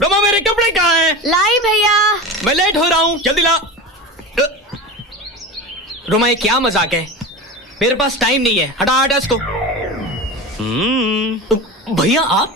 रोमा मेरे कपड़े कहाँ हैं? लाई भैया। मैं लेट हो रहा हूँ, जल्दी ला। रोमा ये क्या मजाक है? मेरे पास टाइम नहीं है, हटा हटा इसको। भैया आप?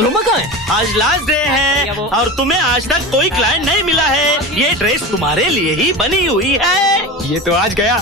रोमा कहाँ है? आज लास्ट डे है और तुम्हें आज तक कोई क्लाइंट नहीं मिला है। ये ड्रेस तुम्हारे लिए ही बनी हुई है। ये तो आज गया,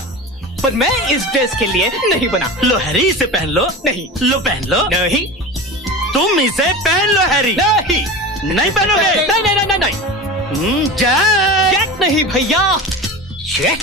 पर मैं इस ड्रेस के लिए नहीं बना। लो हैरी इसे पहन लो। नहीं। लो पहन लो। नहीं। तुम इसे पहन लो हैरी। नहीं। नहीं पहनोगे? नहीं नहीं नहीं नहीं। जैक। जैक नहीं भैया, चेक।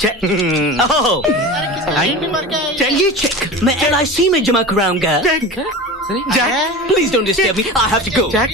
चेक। ओह, चलिए चेक मैं LIC में जमा कराऊंगा। Jack, please don't disturb me. I have to go. Jack,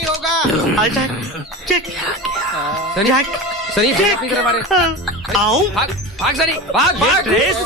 Jack, Sunny फिर अपनी तरफ आ रहे। आऊं? भाग सनी, भाग। रेस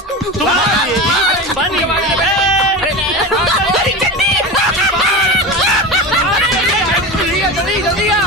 जल्दी आ।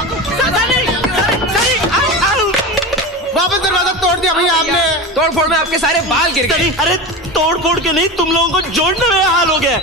वापस दरवाजा तोड़ दिया भैया आपने। तोड़ फोड़ में आपके सारे बाल गिर गए। अरे तोड़ फोड़ के नहीं, तुम लोगों को जोड़ने में हाल हो गया।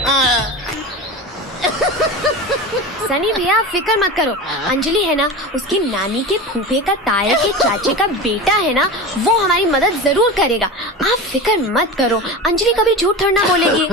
सनी भैया आप फिक्र मत करो, अंजलि है ना, उसकी नानी के फूफे का ताए के चाचे का बेटा है ना, वो हमारी मदद जरूर करेगा। आप फिक्र मत करो, अंजलि कभी झूठ थोड़ा ना बोलेगी।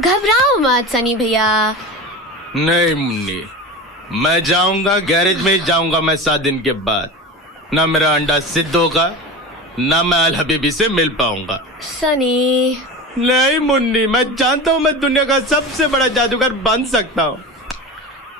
घबराओ मत सनी भैया। नहीं मुन्नी, मैं जाऊंगा गैरेज में ही जाऊंगा मैं 7 दिन के बाद। ना मेरा अंडा सिद्ध होगा, ना मैं अल हबीबी से मिल पाऊंगा। सनी नहीं मुन्नी, मैं जानता हूँ मैं दुनिया का सबसे बड़ा जादूगर बन सकता हूँ,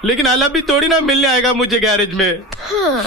लेकिन अल हबीबी थोड़ी ना मिलने आएगा मुझे गैरेज में। हाँ।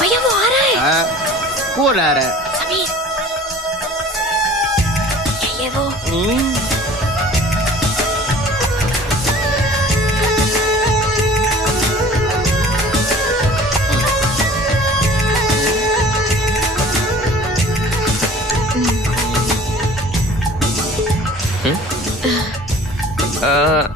भैया वो आ रहा है। कौन आ रहा है? समीर। ये वो।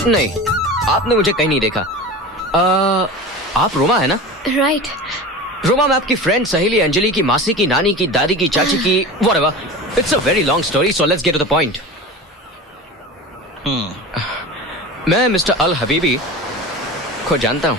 नहीं, आपने मुझे कहीं नहीं देखा। आप रोमा है ना? राइट। रोमा मैं आपकी फ्रेंड सहेली अंजलि की मासी की नानी की दादी की चाची की whatever. It's a very long story, so let's get to the point. मैं मिस्टर अल हबीबी को जानता हूँ।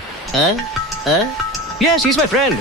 Yes, he's my friend.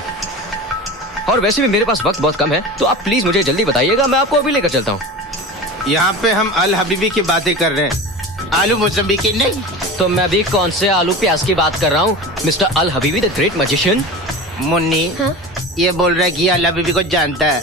और वैसे भी मेरे पास वक्त बहुत कम है, तो आप प्लीज मुझे जल्दी बताइएगा, मैं आपको अभी लेकर चलता हूँ। यहाँ पे हम अल हबीबी की बातें कर रहे हैं, आलू मौसम्बी की नहीं। तो मैं भी कौन से आलू प्याज की बात कर रहा हूँ? Mister Al Habibi the great magician. Munni ये बोल रहा है कि अल हबीबी को जानता है।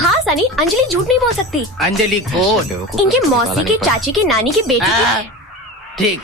हाँ सनी, अंजलि झूठ नहीं बोल सकती। अंजलि कौन? इनके मौसी की चाची की नानी की बेटी की। ठीक,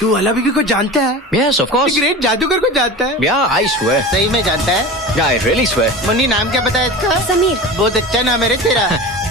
तू अल हबीबी को जानता है? Yes, of course. ग्रेट जादूगर को जानता है? Yeah, I swear. सही में जानता है? Yeah, I really swear. Munni नाम क्या बताया इसका? समीर। बहुत अच्छा नाम है रे तेरा।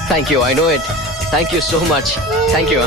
Thank you, I know it. Thank you so much. Thank you.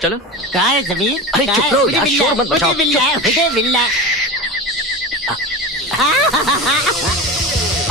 चलो। कहाँ है समीर? अरे चुप रहो यार, शोर मत मचाओ।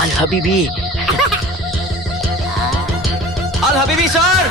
अल हबीबी। अल हबीबी सर।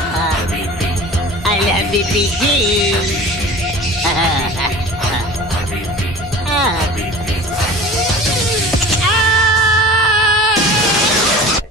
अल हबीबी जी।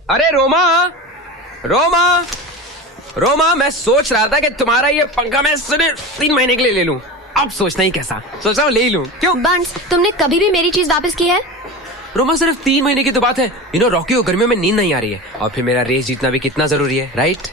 अरे रोमा, रोमा, रोमा, मैं सोच रहा था कि तुम्हारा ये पंखा मैं सिर्फ 3 महीने के लिए ले लूं। अब सोचना ही कैसा, सोच रहा हूँ ले ही लूं। क्यों? बंस, तुमने कभी भी मेरी चीज वापस की है? रोमा सिर्फ 3 महीने की तो बात है। रॉकी को गर्मियों में नींद नहीं आ रही है, और फिर मेरा रेस जीतना भी कितना जरूरी है, राइट?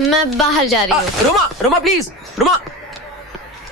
मैं बाहर जा रही हूँ। Roma, Roma please, Roma,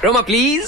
Roma please.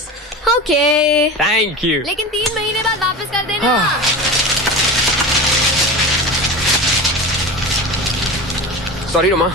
Okay. Thank you. लेकिन 3 महीने बाद वापस कर देना। सॉरी रोमा।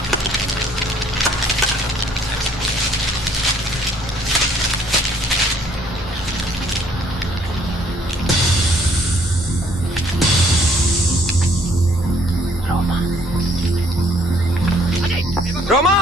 रोमा,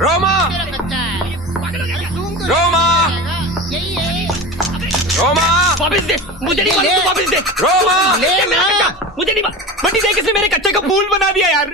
रोमा, रोमा, रोमा, वापस दे, मुझे नहीं मालूम, तू वापस दे। रोमा, मुझे नहीं मालूम। बंटी देख, इसने मेरे कच्चे का फूल बना दिया यार।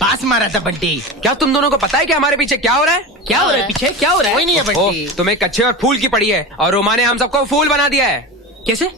पास मारा था बंटी। क्या तुम दोनों को पता है कि हमारे पीछे क्या हो रहा है? क्या हो रहा है पीछे? क्या हो रहा है? कोई नहीं है बंटी। तुम्हें कच्चे और फूल की पड़ी है, और रोमा ने हम सबको फूल बना दिया है। कैसे?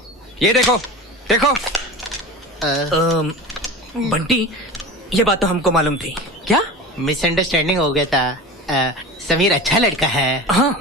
ये देखो, देखो। बंटी, ये बात तो हमको मालूम थी। क्या? मिसअंडरस्टैंडिंग हो गया था। समीर अच्छा लड़का है। हाँ,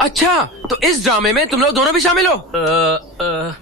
अच्छा, तो इस ड्रामे में तुम लोग दोनों भी शामिल हो?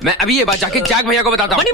मैं अभी ये बात जाके जैक भैया को बताता हूँ।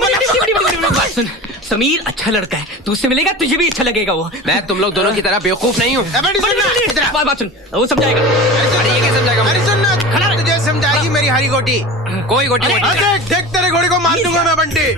सुन, समीर अच्छा लड़का है, तू उससे मिलेगा तुझे भी अच्छा लगेगा वो। मैं तुम लोग दोनों की तरह बेवकूफ नहीं हूँ। बात सुन, वो समझाएगा। अरे ये क्या समझाएगा? अरे सुन, खड़ा रह। तुझे समझाएगी मेरी हरी गोटी। कोई गोटी देख, देख तेरे घोड़ी को मार दूंगा मैं बंटी।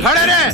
खड़े रहे।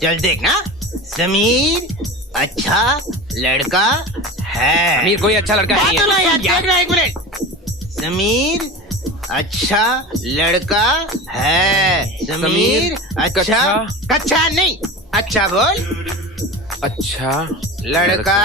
चल देखना, समीर अच्छा लड़का है। समीर कोई अच्छा लड़का नहीं है। देखना एक मिनट। समीर अच्छा लड़का है। समीर अच्छा, कच्चा नहीं, अच्छा बोल। अच्छा लड़का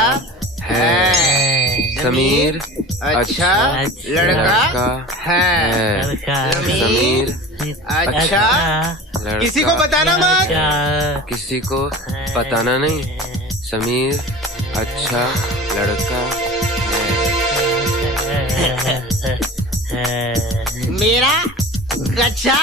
है। समीर अच्छा लड़का है। समीर अच्छा किसी को बताना मत। किसी को बताना नहीं। समीर अच्छा लड़का मेरा अच्छा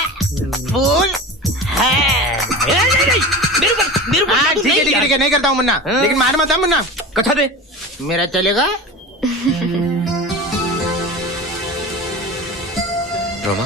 फूल है। ठीक है नहीं करता हूँ मुन्ना, लेकिन मार मत मुन्ना। कथा दे मेरा चलेगा। रोमा,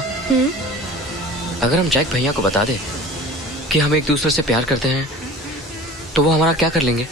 अगर हम जैक भैया को बता दे कि हम एक दूसरे से प्यार करते हैं तो वो हमारा क्या कर लेंगे?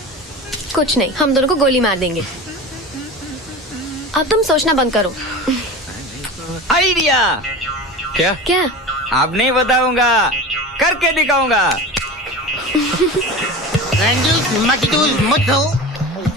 कुछ नहीं, हम दोनों को गोली मार देंगे। अब तुम सोचना बंद करो। आइडिया। क्या? क्या? अब नहीं बताऊंगा, करके दिखाऊंगा।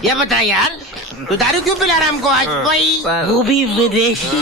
ये बता यार, तू दारू क्यों पिला रहा हमको आज भाई? वो भी विदेशी।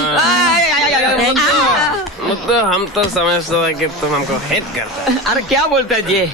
मतलब हम तो समझते हैं कि तुम हमको हिट करता। अरे क्या बोलता है ये?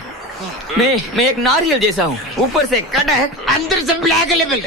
मैं एक नारियल जैसा हूँ, ऊपर से कटा है, अंदर से ब्लैक लेवल।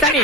सनी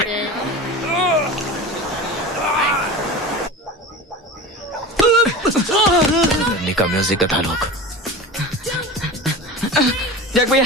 निका म्यूजिक का था लोग। जैक भैया,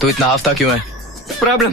तू इतना आफ्ता क्यों है? प्रॉब्लम,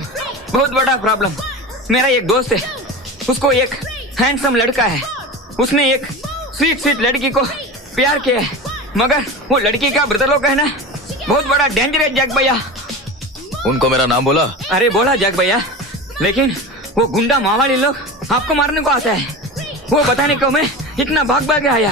बहुत बड़ा प्रॉब्लम। मेरा एक दोस्त है, उसको एक हैंडसम लड़का है। उसने एक स्वीट लड़की को प्यार किया है, मगर वो लड़की का ब्रदर लोग है ना, बहुत बड़ा डेंजर है जैक भैया। उनको मेरा नाम बोला? अरे बोला जैक भैया, लेकिन वो गुंडा मावाली लोग आपको मारने को आता है। वो बताने को मैं इतना भाग भाग आया।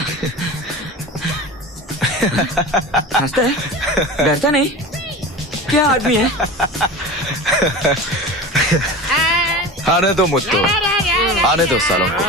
हंसता है, डरता नहीं। क्या आदमी है? आने दो मुझको, आने दो सालों को।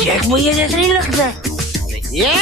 जैक भैया जैसा नहीं लगता। ये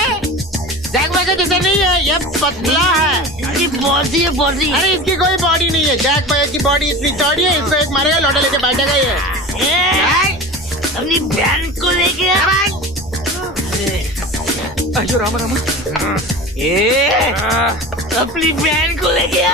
जैक भैया जैसा नहीं है, ये पतला है। इसकी बॉडी है बॉडी। अरे इसकी कोई बॉडी नहीं है। जैक भैया की बॉडी इतनी चौड़ी है, इसको एक मारेगा लौटा लेके बैठेगा ये। अपनी बहन को लेके अयो रामा रामा, अपनी बहन को लेके आ।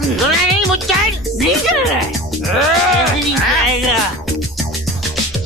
नहीं मुझे नहीं कर रहा है। नहीं आएगा।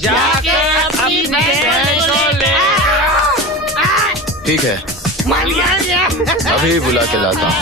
जाके अपनी बहन को ले। ठीक है, अभी बुला के लाता हूँ।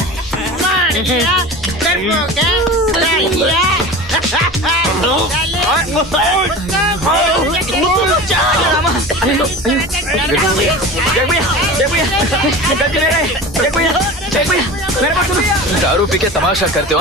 दारू पी के तमाशा करते हो?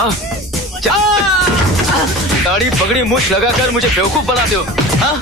दाढ़ी पगड़ी मूछ लगाकर मुझे बेवकूफ बनाते हो? हाँ?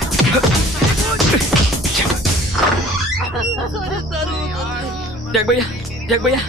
जैक भैया,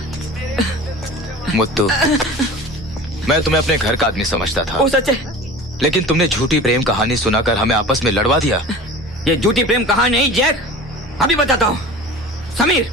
मुत्तू, मैं तुम्हें अपने घर का आदमी समझता था। वो सच है, लेकिन तुमने झूठी प्रेम कहानी सुनाकर हमें आपस में लड़वा दिया। ये झूठी प्रेम कहानी नहीं जैक, अभी बताता हूँ। समीर,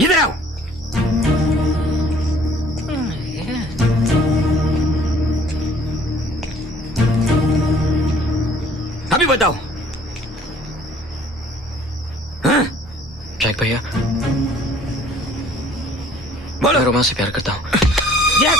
इधर आओ। अभी बताओ। हाँ? जैक भैया, बोलो। मैं रोमा से प्यार करता हूँ। जैक,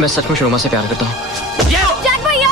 मैं सचमुच रोमा से प्यार करता हूँ। जैक भैया,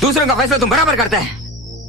दूसरों का फैसला तुम बराबर करता है,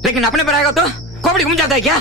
लेकिन अपने पर आएगा तो खोपड़ी घूम जाता है क्या?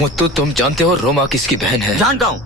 मुत्तू, तुम जानते हो रोमा किसकी बहन है? जानता हूँ।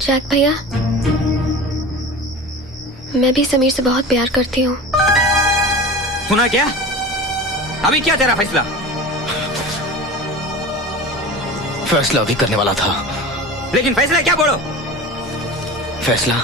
जैक भैया, मैं भी समीर से बहुत प्यार करती हूँ। सुना क्या? अभी क्या तेरा फैसला? फैसला अभी करने वाला था। लेकिन फैसला क्या? बोलो। फैसला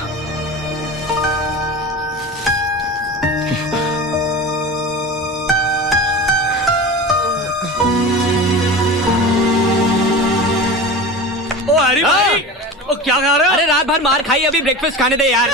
ओ हरी भाई, ओ क्या खा रहे हो? अरे रात भर मार खाई, अभी ब्रेकफास्ट खाने दे यार।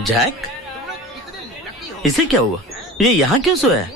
जैक, इसे क्या हुआ? ये यहाँ क्यों सोया है?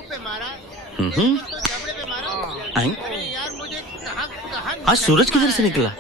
आज सूरज किधर से निकला?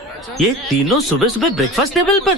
ये तीनों सुबह सुबह ब्रेकफास्ट टेबल पर।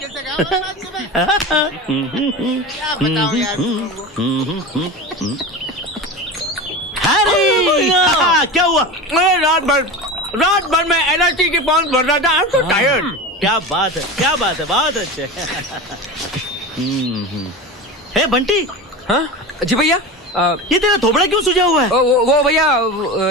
हैरी, क्या हुआ? रात भर में एनर्जी की पॉइंट भर रहा था। I'm so tired। क्या बात है, क्या बात है, बहुत अच्छे। हे बंटी। हाँ जी भैया। ये तेरा थोबड़ा क्यों सूजा हुआ है? वो भैया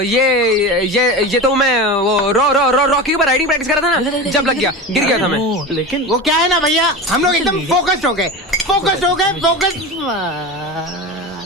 ये तो मैं वो रॉकी के ऊपर राइडिंग प्रैक्टिस कर रहा था ना, जब लग गया, गिर गया था मैं। लेकिन वो क्या है ना भैया, हम लोग एकदम फोकस्ड हो गए।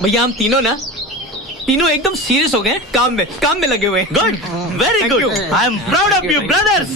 भैया हम तीनों एकदम सीरियस हो गए, काम में लगे हुए हैं। Good, very good. I am proud of you brothers.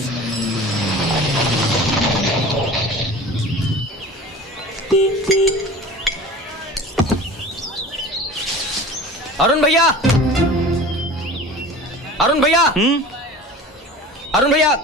Arun भैया,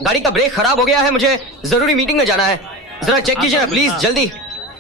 गाड़ी का ब्रेक खराब हो गया है, मुझे जरूरी मीटिंग में जाना है, जरा चेक कीजिए प्लीज जल्दी।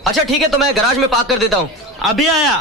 अच्छा ठीक है, तो मैं गैराज में पार्क कर देता हूँ। अभी आया।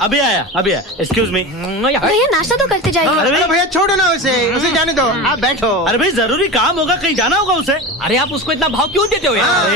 Excuse me. भैया नाश्ता तो करते जाइए। अरे भैया छोड़ो ना उसे जाने दो, आप बैठो। अरे भाई जरूरी काम होगा, कहीं जाना होगा उसे। अरे आप उसको इतना भाव क्यों देते हो यार?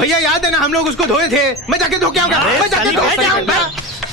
भैया याद है ना, हम लोग उसको धोए थे। मैं जाके धो के आऊंगा।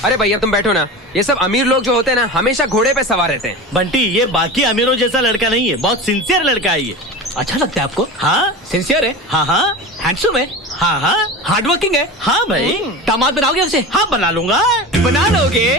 अरे भैया तुम बैठो ना, ये सब अमीर लोग जो होते हैं ना हमेशा घोड़े पे सवार रहते हैं। बंटी ये बाकी अमीरों जैसा लड़का नहीं है, बहुत सिंसियर लड़का है ये। अच्छा लगता है आपको? हाँ सिंसियर है। हाँ हैंडसम है। हाँ हार्ड वर्किंग है। हाँ भाई। दामाद बनाओगे उसे? हाँ बना लूंगा। बना लोगे?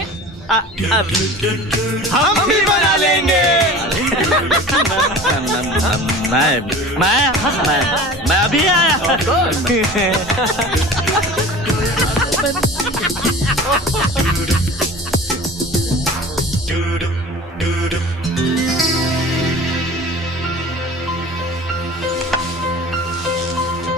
हम भी बना लेंगे। मैं अभी आया।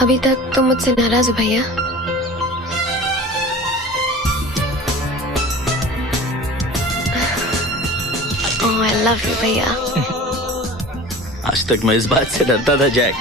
अभी तक तुम मुझसे नाराज हो भैया? ओह आई लव यू भैया। आज तक मैं इस बात से डरता था जैक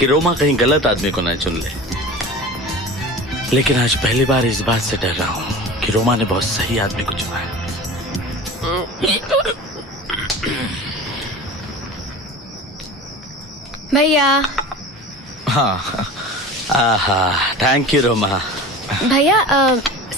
कि रोमा कहीं गलत आदमी को न चुन ले, लेकिन आज पहली बार इस बात से डर रहा हूँ कि रोमा ने बहुत सही आदमी को चुना है। भैया। हाँ आहा, थैंक यू रोमा। भैया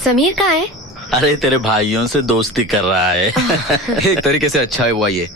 समीर कहाँ है? अरे तेरे भाइयों से दोस्ती कर रहा है। एक तरीके से अच्छा है हुआ ये।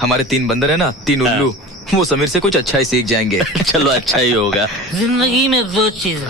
हमारे 3 बंदर है ना, 3 उल्लू, वो समीर से कुछ अच्छा ही सीख जाएंगे। चलो अच्छा ही होगा। जिंदगी में 2 चीजें।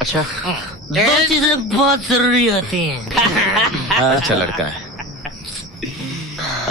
अच्छा 2 चीजें बहुत जरूरी होती हैं। अच्छा लड़का है।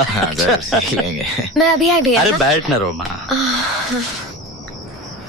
हाँ, जरूर सीख लेंगे। मैं अभी आई भैया। अरे बैठ ना रोमा।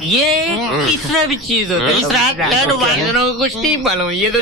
ये तीसरा भी चीज होता है। तीसरा को कुछ नहीं मालूम, ये तो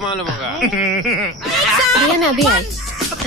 मालूम होगा। भैया मैं अभी आई।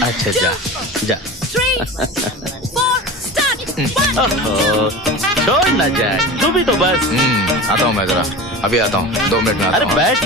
अच्छा जा। छोड़ ना जाए, तू भी तो बस। आता हूँ मैं जरा, अभी आता हूँ, 2 मिनट में आता हूँ। अरे बैठ।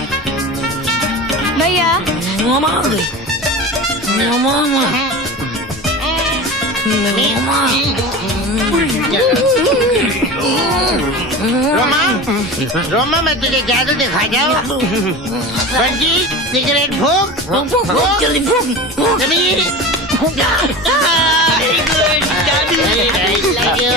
भैया रोमा मैं तुझे जादू दिखा जाऊँ। बंजी सिगरेट फूंक जल्दी फूंक। समीर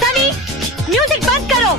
सनी म्यूजिक बंद करो।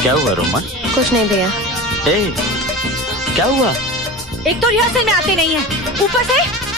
क्या हुआ रोमा? कुछ नहीं भैया। क्या हुआ? एक तो रिहर्सल में आते नहीं है, ऊपर से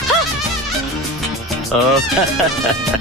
हाँ।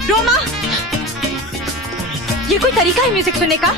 रोमा ये कोई तरीका है म्यूजिक सुनने का?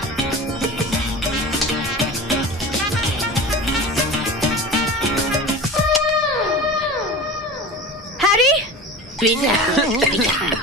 हैरी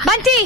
बंटी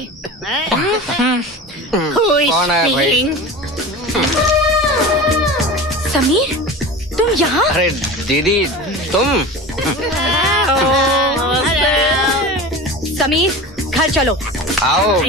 कौन है भाई? समीर तुम यहाँ? अरे दीदी तुम? समीर घर चलो। आओ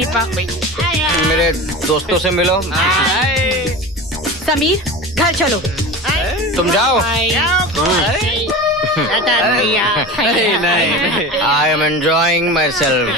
मेरे दोस्तों से मिलो। समीर घर चलो। तुम जाओ। I am enjoying my self.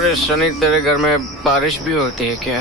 अरे सनी, तेरे घर में बारिश भी होती है क्या?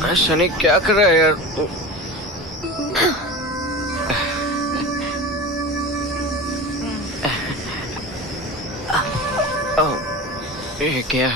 अरे सनी, क्या कर रहा है यार तू? ये क्या?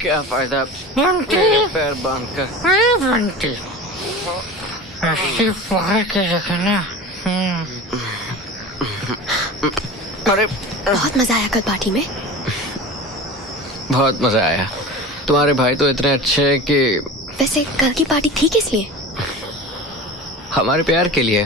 क्या फायदा मेरे पैर बांध कर? बंटी, ऐसी पकड़ के रखना। अरे बहुत मजा आया कल पार्टी में। बहुत मजा आया। तुम्हारे भाई तो इतने अच्छे हैं कि। वैसे कल की पार्टी थी किस लिए? हमारे प्यार के लिए।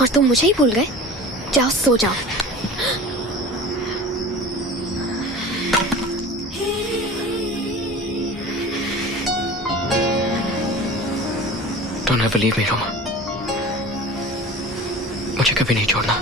और तुम मुझे ही भूल गए? जाओ सो जाओ। Don't ever leave me, Roma. मुझे कभी नहीं छोड़ना।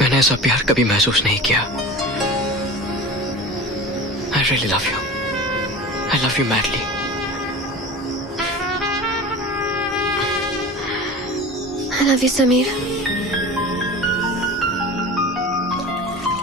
मैंने ऐसा प्यार कभी महसूस नहीं किया। I really love you. I love you madly. I love you, Samir.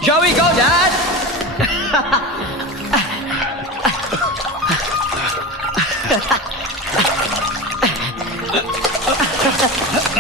Shall we go, Dad?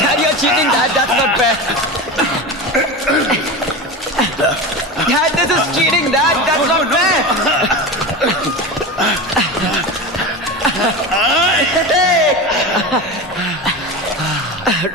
Dad, you're cheating, Dad. That's not fair. Dad, this is cheating, Dad. That's not fair.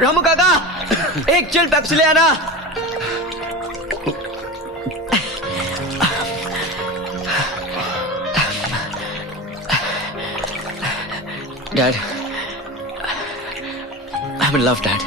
Ramu काका, एक chill Pepsi ले आना। Dad, I'm in love, Dad.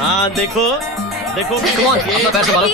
हाँ देखो देखो। Come on, अपना पैर संभालो।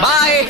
Bye.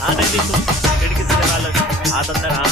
हाँ नहीं तुम खिड़की से लगा लो, हाथ अंदर। हाँ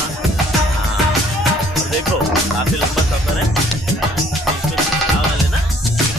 और देखो काफी लंबा सफर है।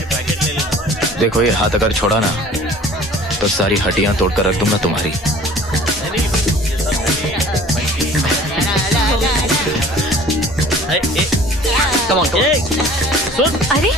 पैकेट ले लेना। देखो ये हाथ अगर छोड़ा ना तो सारी हड्डियां तोड़कर रख दूंगा तुम्हारी। सुन, अरे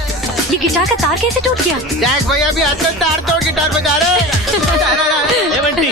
ये गिटार का तार कैसे टूट गया? जैक भैया भी हाथ में तार तोड़ गिटार बजा रहे हैं। बंटी,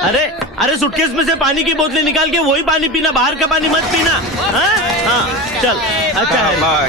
अरे अरे सूटकेस में से पानी की बोतलें निकाल के वही पानी पीना, बाहर का पानी मत पीना। हाँ चल, अच्छा है। Bye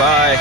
bye.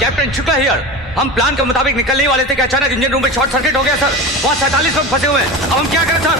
Captain Shukla here. हम प्लान के मुताबिक निकलने ही वाले थे कि अचानक इंजन रूम में शॉर्ट सर्किट हो गया सर। वहाँ 47 लोग फंसे हुए हैं। अब हम क्या करें sir?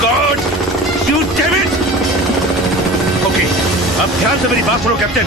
God you damn it. Okay, अब ध्यान से मेरी बात सुनो कैप्टन।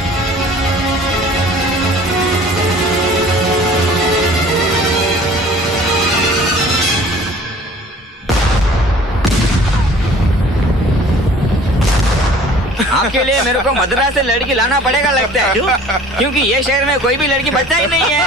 आपके लिए मेरे को मद्रास से लड़की लाना पड़ेगा लगता है। क्यों? क्योंकि ये शहर में कोई भी लड़की बचा ही नहीं है।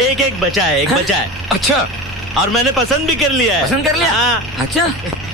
एक बचा है, एक बचा है। अच्छा, और मैंने पसंद भी कर लिया है। पसंद कर लिया? हाँ। अच्छा,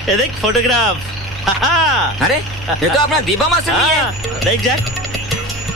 ये देख फोटोग्राफ। अरे ये तो अपना दीपा मास्टर भी है। देख जैक,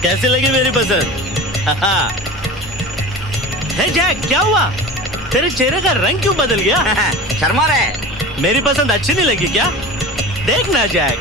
कैसी लगी मेरी पसंद? हे जैक, क्या हुआ? तेरे चेहरे का रंग क्यों बदल गया? शर्मा रहा है। मेरी पसंद अच्छी नहीं लगी क्या? देखना जैक।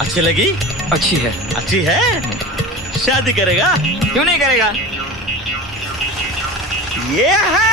अच्छी लगी? अच्छी है। अच्छी है? शादी करेगा? क्यों नहीं करेगा? ये है।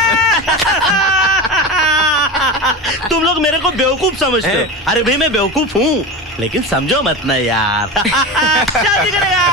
तुम लोग मेरे को बेवकूफ समझते हो। अरे भाई मैं बेवकूफ हूँ, लेकिन समझो मत ना यार। शादी करेगा।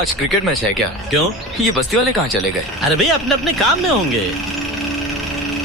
आज क्रिकेट मैच है क्या? क्यों? ये बस्ती वाले कहाँ चले गए? अरे भाई अपने अपने काम में होंगे।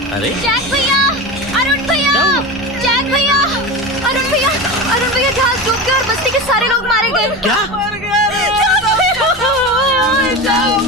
अरे जैक भैया, अरुण भैया, जैक भैया, अरुण भैया, अरुण भैया जहाज डूब गया और बस्ती के सारे लोग मारे गए। क्या?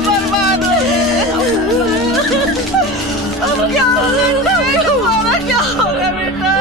बर्बाद हो गए। अब क्या होगा? क्या होगा बेटा?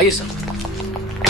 आइए सर।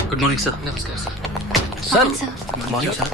Good morning sir. नमस्कार sir. Sir morning sir.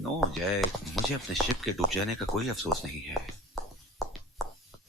No Jay, मुझे अपने शिप के डूब जाने का कोई अफसोस नहीं है।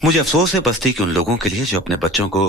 मुझे अफसोस है बस्ती के उन लोगों के लिए जो अपने बच्चों को,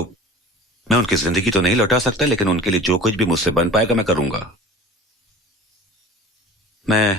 मैं उनकी जिंदगी तो नहीं लौटा सकता, लेकिन उनके लिए जो कुछ भी मुझसे बन पाएगा मैं करूंगा। मैं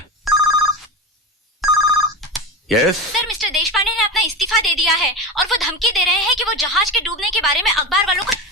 यस सर, मिस्टर देशपांडे ने अपना इस्तीफा दे दिया है और वो धमकी दे रहे हैं कि वो जहाज के डूबने के बारे में अखबार वालों को।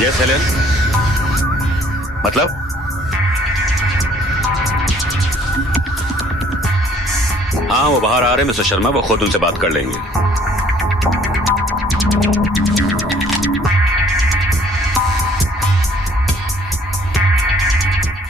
यस हेलेन, मतलब हाँ वो बाहर आ रहे हैं मिस्टर शर्मा, वो खुद उनसे बात कर लेंगे।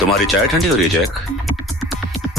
तुम्हारी चाय ठंडी हो रही है जैक,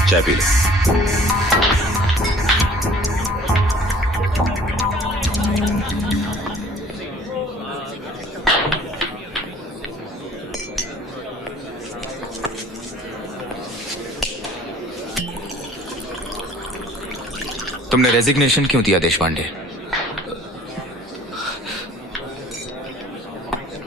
चाय पी लो। तुमने रेजिग्नेशन क्यों दिया देशपांडे?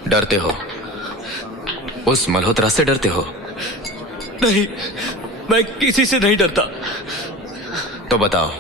डरते हो? उस मल्होत्रा से डरते हो? नहीं, मैं किसी से नहीं डरता। तो बताओ,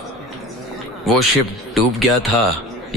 वो शिप डूब गया था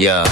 या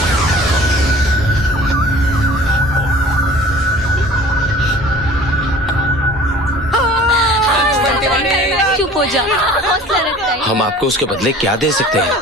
चुप हो जा, हौसला रखता है। हम आपको उसके बदले क्या दे सकते हैं?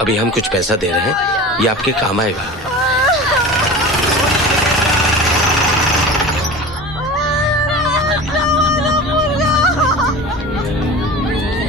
अभी हम कुछ पैसा दे रहे हैं, ये आपके काम आएगा।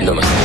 नमस्ते।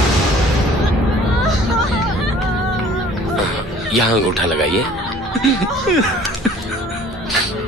यहाँ अंगूठा लगाइए।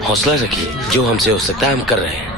हौसला रखिए, जो हमसे हो सकता है हम कर रहे हैं।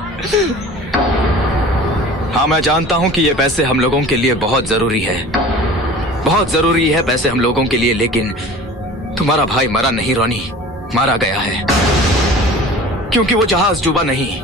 हाँ, मैं जानता हूं कि ये पैसे हम लोगों के लिए बहुत जरूरी है, बहुत जरूरी है पैसे हम लोगों के लिए, लेकिन तुम्हारा भाई मरा नहीं रोनी, मारा गया है। क्योंकि वो जहाज डूबा नहीं,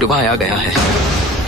डुबाया गया है।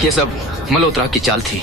ये सब मल्होत्रा की चाल थी।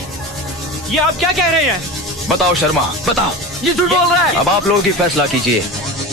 ये आप क्या कह रहे हैं? बताओ शर्मा, बताओ। ये झूठ बोल रहा है। अब आप लोग ही फैसला कीजिए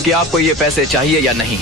कि आपको ये पैसे चाहिए या नहीं।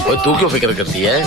वो तू क्यों फिक्र करती है?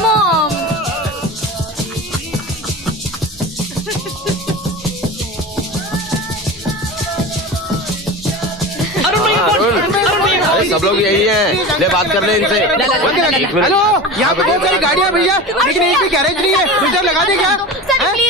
अरे सब लोग यही हैं, ले बात कर ले इनसे। हेलो, यहाँ पे बहुत सारी गाड़ियाँ भैया, लेकिन एक भी गैरेज नहीं है। फिल्टर लगा दे क्या?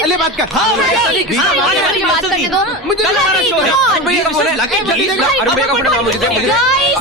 ले बात कर।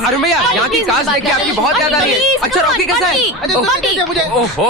अरुण भैया, यहाँ की कास्ट देख के आपकी बहुत याद आ रही है। अच्छा रॉकी कैसा है? मुझे ओहो,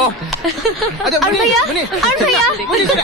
अरुण भैया,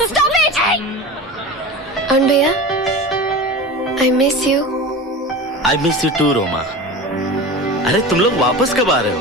stop it! अरुण भैया, I miss you. I miss you too Roma. अरे तुम लोग वापस कब आ रहे हो?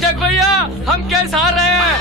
जग भैया, हम केस हार रहे हैं।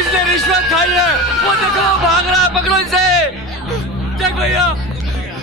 इसने रिश्वत खाई है। वो देखो भाग रहा है, पकड़ो इसे। जग भैया,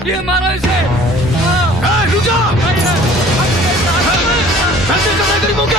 ये मारो इसे। रुक जाओ। गरीबों के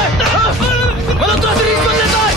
मतलब तो रिश्वत लेता है।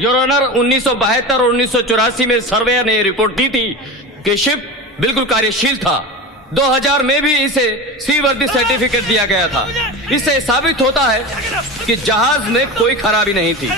योर ऑनर, 1972 और 1984 में सर्वेयर ने रिपोर्ट दी थी कि शिप बिल्कुल कार्यशील था। 2000 में भी इसे सीवर्दी सर्टिफिकेट दिया गया था। इससे साबित होता है कि जहाज में कोई खराबी नहीं थी।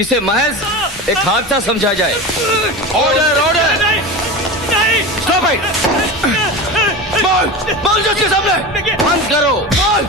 इसे महज एक हादसा समझा जाए। Order order, stop it. बोल जिसके सामने बंद करो। बोल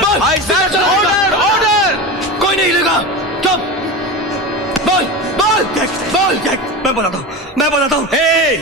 ऑर्डर ऑर्डर, कोई नहीं हिलेगा। स्टॉप, बोल बोल बोल। मैं बताता हूँ।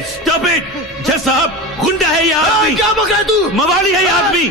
Stop it. जज साहब, गुंडा है ये आदमी। क्या बोल रहा है तू? मवाली है ये आदमी।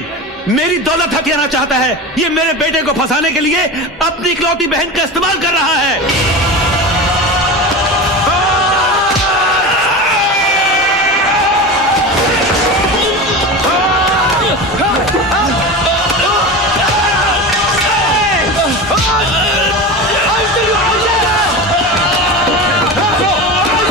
मेरी दौलत हथियाना चाहता है। ये मेरे बेटे को फंसाने के लिए अपनी इकलौती बहन का इस्तेमाल कर रहा है।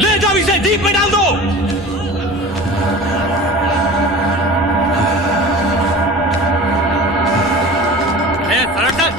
ले जाओ इसे जीप में डाल दो।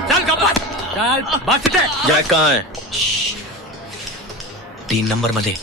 चल कपट, चल बस। जैक कहाँ है? 3 नंबर मध्ये।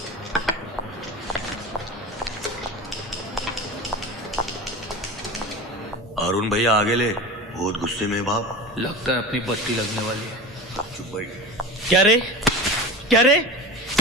अरुण भैया आगे ले, बहुत गुस्से में बाप। लगता है अपनी बत्ती लगने वाली है। चुप भाई। क्या रे, क्या रे?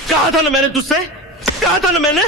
कहा था ना मैंने तुझसे, कहा था ना मैंने।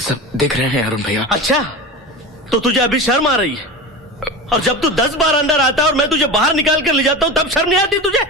सब देख रहे हैं अरुण भैया। अच्छा, तो तुझे अभी शर्म आ रही है? और जब तू 10 बार अंदर आता है और मैं तुझे बाहर निकाल कर ले जाता हूं तब शर्म नहीं आती तुझे?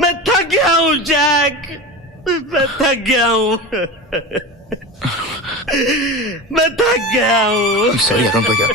मैं थक गया हूं जैक, मैं थक गया हूं। मैं थक गया हूं। सॉरी अरुण भैया।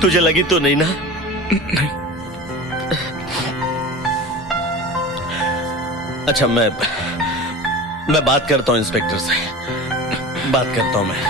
तुझे लगी तो नहीं ना? नहीं। अच्छा, मैं बात करता हूं इंस्पेक्टर से, बात करता हूं मैं।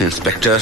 इंस्पेक्टर,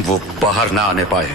वो बाहर ना आने पाए।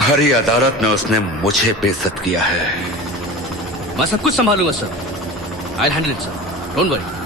भरी अदालत में उसने मुझे बेइज्जत किया है। मैं सब कुछ संभालूंगा sir. I handle it sir, don't worry.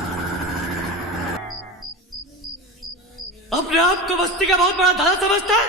अपने आप को बस्ती का बहुत बड़ा दादा समझता है,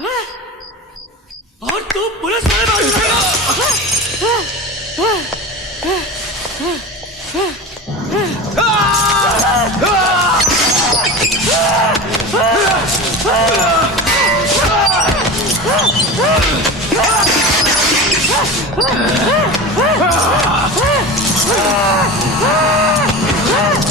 हाँ? और तू पुलिस वाले बात करेगा?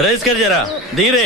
रेस कर जरा, धीरे।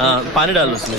हाँ, पानी डाल उसमें।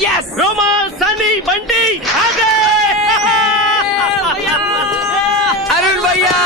यस, रोमा, सनी, बंटी आ गए। अरुण भैया,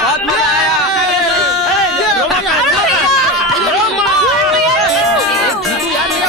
बहुत मजा आया।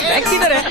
बैग किधर है?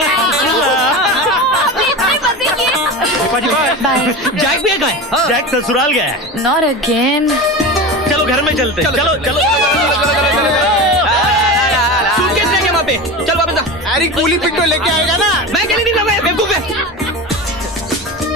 बाय। जैक भी गए? जैक ससुराल गया है। Not again. चलो घर में चलते। चलो चलो। सूटकेस लेके वहाँ पे चल वापस जा। अरे कूली पिट्टो लेके आएगा ना। मैं के लिए नहीं लगा, बेवकूफ है।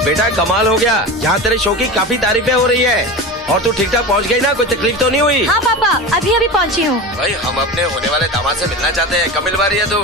बेटा कमाल हो गया, यहाँ तेरे शो की काफी तारीफें हो रही है। और तू ठीक ठाक पहुंच गई ना? कोई तकलीफ तो नहीं हुई? हाँ पापा, अभी अभी पहुंची हूँ। भाई हम अपने होने वाले दामाद से मिलना चाहते हैं, कब मिलवा रही है तू?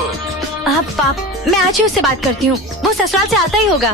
हाँ पाप, मैं आज ही उससे बात करती हूँ, वो ससुराल से आता ही होगा।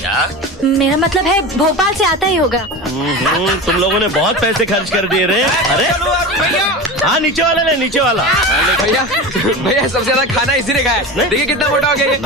क्या? मेरा मतलब है भोपाल से आता ही होगा। तुम लोगों ने बहुत पैसे खर्च कर दिए रे। अरे हाँ, नीचे वाला ले, नीचे वाला। भैया भैया सबसे ज्यादा खाना इसी ने खाया है। देखिए कितना मोटा हो गया ये।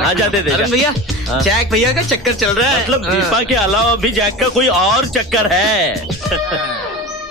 आ जाते थे भैया, जैक भैया का चक्कर चल रहा है। मतलब दीपा के अलावा भी जैक का कोई और चक्कर है?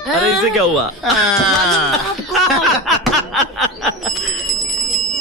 अरे इसे क्या हुआ?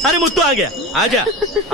अरे मुत्तू आ गया, आजा।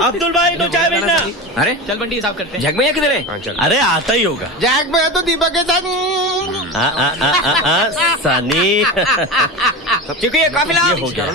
अब्दुल भाई तो चाय भेजना। अरे चल बंटी साफ करते हैं। जैक भैया किधर है? अरे आता ही होगा। जैक भैया तो दीपक के साथ। सनी क्योंकि ये काफी लाभ हो गया।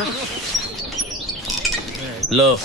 लो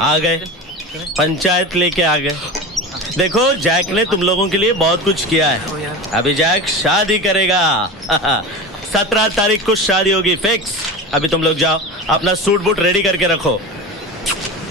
आ गए, पंचायत लेके आ गए। देखो जैक ने तुम लोगों के लिए बहुत कुछ किया है। अभी जैक शादी करेगा। 17 तारीख को शादी होगी फिक्स। अभी तुम लोग जाओ, अपना सूट बूट रेडी करके रखो।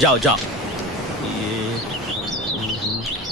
जाओ जाओ। ये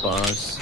5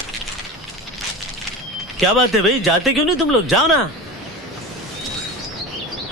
क्या बात है भाई, जाते क्यों नहीं तुम लोग? जाओ ना।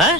हैं?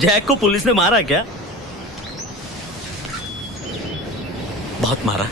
जैक को पुलिस ने मारा क्या? बहुत मारा।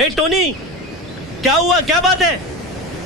ए टोनी, क्या हुआ, क्या बात है?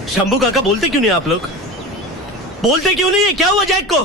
शंभू काका बोलते क्यों नहीं आप लोग? बोलते क्यों नहीं है? क्या हुआ जैक को?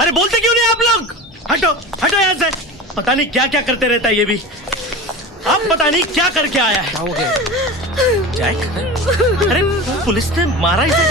अरे बोलते क्यों नहीं आप लोग? हटो हटो यहाँ से। पता नहीं क्या क्या करते रहता है ये भी। अब पता नहीं क्या करके आया है। क्या हो गया जैक? अरे पुलिस ने मारा इसे।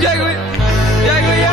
जैक भैया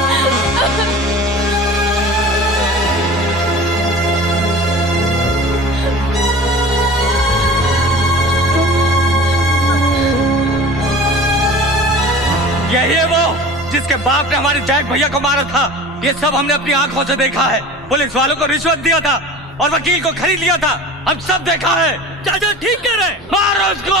जिसके बाप ने हमारे जैक भैया को मारा था। ये सब हमने अपनी आंखों से देखा है। पुलिस वालों को रिश्वत दिया था और वकील को खरीद लिया था। हम सब देखा है। चाचा ठीक कह रहे। मारो उसको,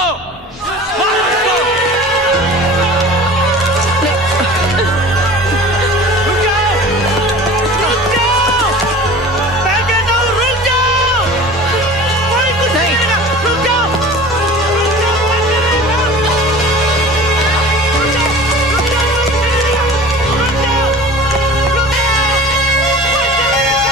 मारो उसको।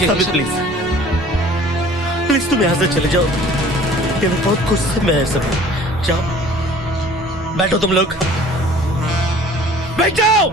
साबिर प्लीज प्लीज तुम यहाँ से चले जाओ, ये बहुत गुस्से में है सब। जाओ बैठो तुम लोग, बैठ जाओ।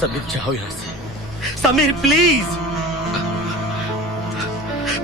समीर जाओ यहाँ से। समीर प्लीज,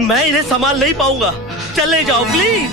मैं इन्हें संभाल नहीं पाऊंगा, चले जाओ प्लीज।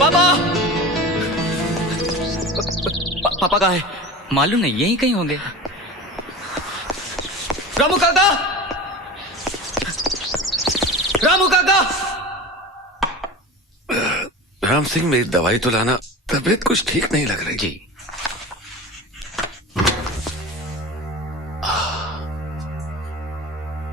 पापा पापा कहाँ है? मालूम नहीं, यहीं कहीं होंगे। रामू काका, रामू काका। राम सिंह, मेरी दवाई तो लाना, तबीयत कुछ ठीक नहीं लग रही। जी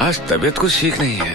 आज तबीयत कुछ ठीक नहीं है।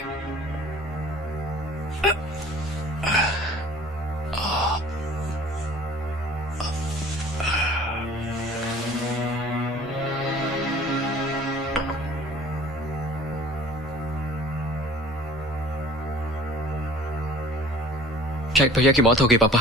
शायद भैया की मौत हो गई पापा,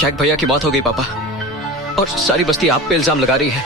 शायद भैया की मौत हो गई पापा, और सारी बस्ती आप पे इल्जाम लगा रही है।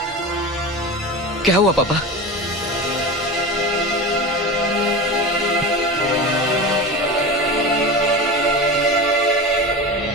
क्या हुआ पापा?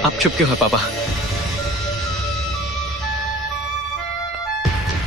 आप चुप क्यों हैं पापा?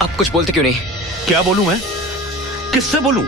आप कुछ बोलते क्यों नहीं? क्या बोलूं मैं? किससे बोलूं?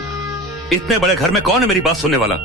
इतने बड़े घर में कौन है मेरी बात सुनने वाला?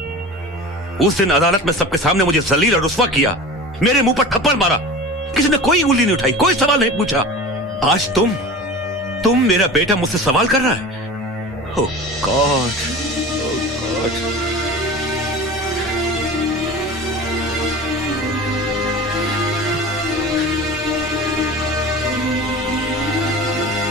उस दिन अदालत में सबके सामने मुझे जलील और रुस्वा किया, मेरे मुंह पर थप्पड़ मारा, किसी ने कोई उंगली नहीं उठाई, कोई सवाल नहीं पूछा। आज तुम मेरा बेटा मुझसे सवाल कर रहा है? ओह गॉड, ओह गॉड।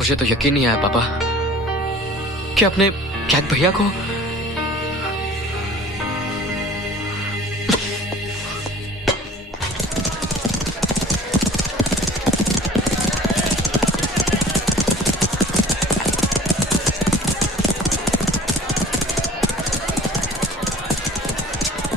मुझे तो यकीन नहीं आया पापा कि आपने जैक भैया को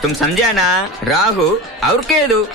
तुम समझा ना, राहु और केतु।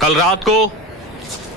कल रात को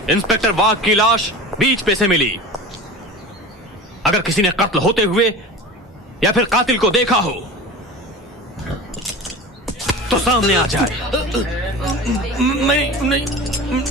इंस्पेक्टर वाघ की लाश बीच पे से मिली। अगर किसी ने कत्ल होते हुए या फिर कातिल को देखा हो तो सामने आ जाए।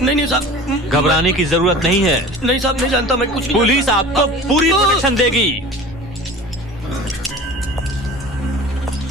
नहीं साहब, घबराने की जरूरत नहीं है। नहीं साहब, नहीं जानता मैं कुछ नहीं। पुलिस आपको पूरी प्रोटेक्शन देगी।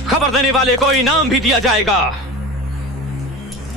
खबर देने वाले को इनाम भी दिया जाएगा।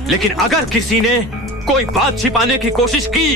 लेकिन अगर किसी ने कोई बात छिपाने की कोशिश की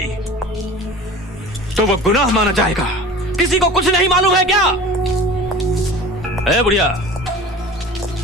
तो वो गुनाह माना जाएगा। किसी को कुछ नहीं मालूम है क्या? ए बुढ़िया,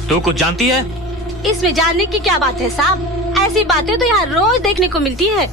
तू कुछ जानती है? इसमें जानने की क्या बात है साहब? ऐसी बातें तो यहाँ रोज देखने को मिलती है।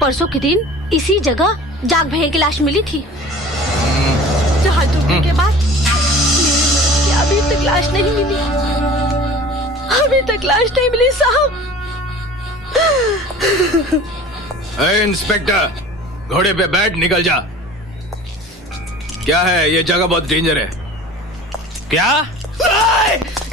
परसों के दिन इसी जगह जाग भैया की लाश मिली थी। जहाज डूबने के बाद अभी तक लाश नहीं मिली। अभी तक लाश नहीं मिली साहब। इंस्पेक्टर, घोड़े पे बैठ, निकल जा। क्या है, ये जगह बहुत डेंजर है। क्या?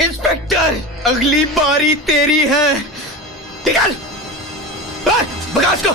इंस्पेक्टर, अगली बारी तेरी है। निकल, भगा इसको।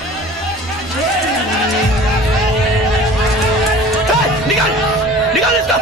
निकल, निकल इसको।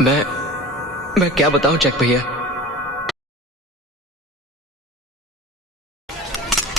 मैं क्या बताऊं जैक भैया।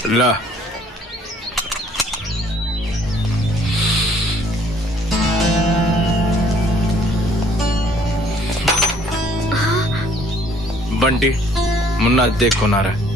ला बंटी, मुन्ना देख कौन आ रहा है।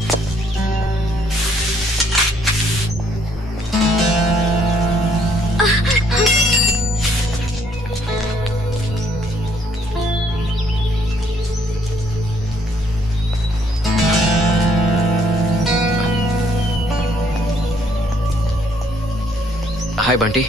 हाय बंटी।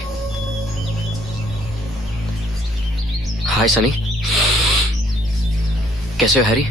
हाय सनी। कैसे हो हैरी?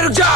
रुक जा,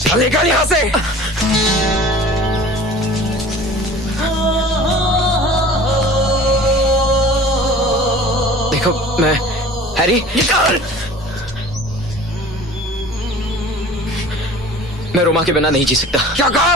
चलेगा यहां से। देखो मैं हैरी, निकाल। मैं रोमा के बिना नहीं जी सकता। क्या कहा?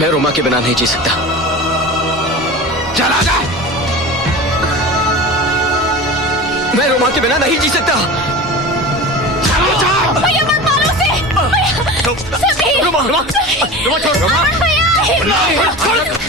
मैं रोमा के बिना नहीं जी सकता। चला जा। मैं रोमा के बिना नहीं जी सकता। चला जा। भैया मत मारो उसे। भैया रोमा, रोमा, रोमा छोड़। रोमा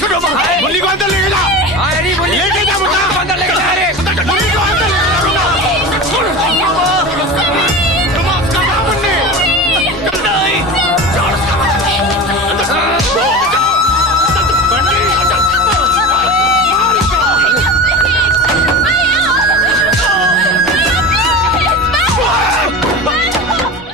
छोड़ रोमा। मुन्नी को अंदर लेके जा। अरे मुन्नी लेके जा, मुन्ना को अंदर लेके जा। अरे मुन्नी को अंदर लेके जा। रोमा रोमा उसका नाम मुन्नी। नहीं छोड़ उसका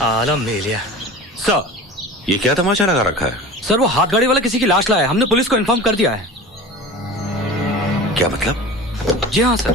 आलम ले लिया सर। ये क्या तमाशा लगा रखा है? सर वो हाथ गाड़ी वाला किसी की लाश लाया है, हमने पुलिस को इन्फॉर्म कर दिया है। क्या मतलब? जी हाँ सर।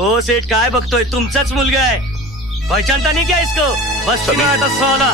ओ सेठ काय बघतोय? तुमचाच मुलगा आहे, पहचानता नहीं क्या इसको? बस्ती में आया था साला।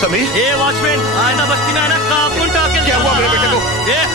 समीर, ये वॉचमैन आया था बस्ती में, आया ना कापून टाके। क्या हुआ मेरे बेटे को?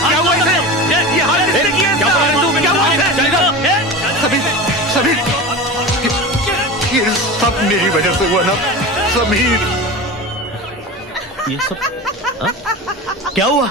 क्या हुआ इसे? ये हाल किसने किया इसका? क्या हुआ इसे? समीर, समीर, ये सब मेरी वजह से हुआ ना समीर। ये सब क्या हुआ?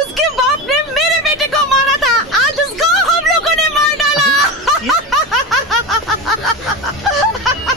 उसके बाप ने मेरे बेटे को मारा था, आज उसको हम लोगों ने मार डाला।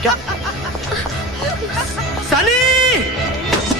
क्या? Sunny,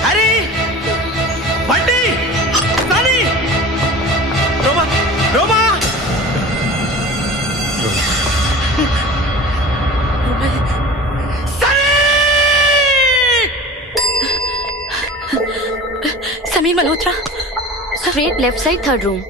Harry, Bunty, Sunny, Roma, Roma, Sameer Malhotra. Straight left side, third room.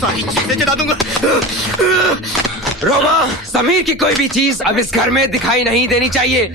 सारी चीजें जला दूंगा। रोमा, समीर की कोई भी चीज अब इस घर में दिखाई नहीं देनी चाहिए,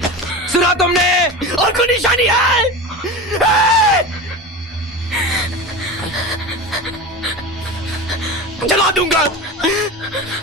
सुना तुमने? और कोई निशानी है? जला दूंगा,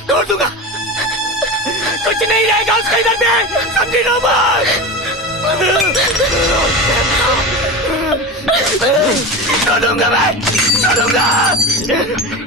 तोड़ दूंगा, कुछ नहीं रहेगा उसके इधर में, समझी रोमा? तोड़ूंगा मैं, तोड़ूंगा,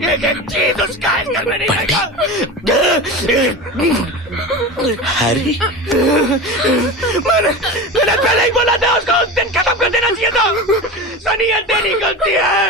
एक एक चीज उसका इस घर में नहीं रहेगा। हैरी, मैंने पहले ही बोला था उसको उस दिन खत्म कर देना चाहिए था। सनी ये तेरी गलती है।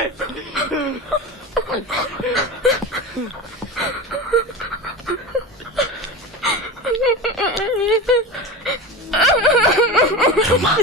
रोमा,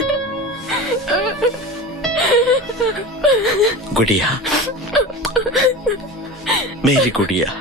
गुड़िया, मेरी गुड़िया।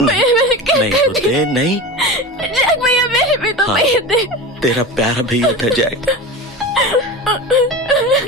नहीं होते, नहीं। जैक भैया मेरे भी तो भैया दे। तेरा प्यारा भैया था जैक।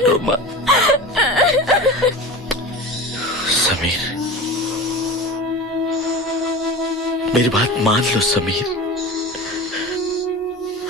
रोमा। समीर, मेरी बात मान लो समीर।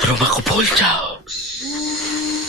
रोमा को भूल जाओ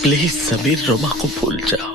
प्लीज समीर, रोमा को भूल जाओ।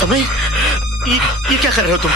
समीर, ये क्या कर रहे हो तुम?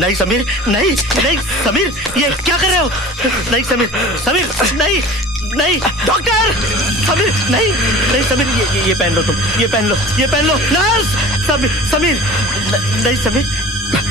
नहीं समीर, नहीं नहीं समीर, ये क्या कर रहे हो? नहीं समीर, समीर नहीं नहीं, डॉक्टर समीर, नहीं नहीं समीर, ये पहन लो तुम, ये पहन लो, ये पहन लो। नर्स, समीर समीर, नहीं समीर,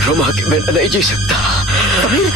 रोमा के बिना नहीं जी सकता। Sameer,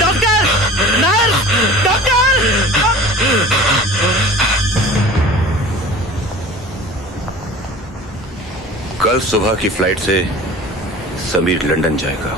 doctor, nurse, doctor. कल सुबह की फ्लाइट से समीर लंदन जाएगा।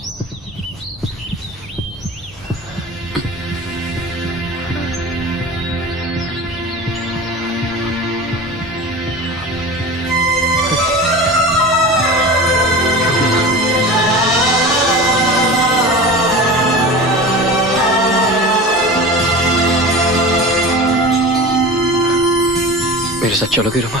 मेरे साथ चलोगी रोमा?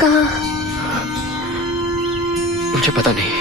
कहाँ? मुझे पता नहीं।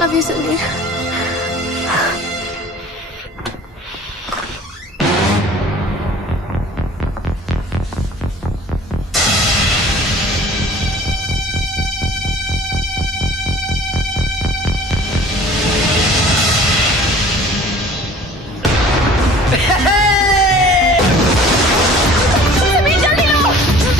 Love you Sameer.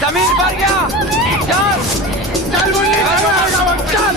जमीन पर गया। चल चल मुन्नी, चल चल।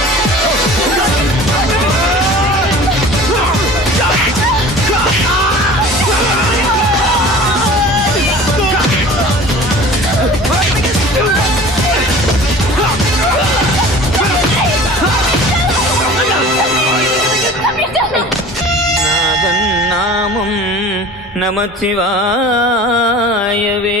नमः शिवाय वे।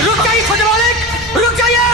रुक जाइए छोटे मालिक, रुक जाइए।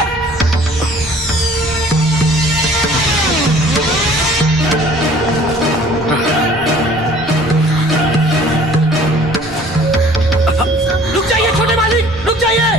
रुक जाइए छोटे मालिक, रुक जाइए।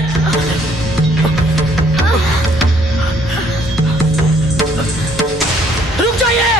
रुक जाइए,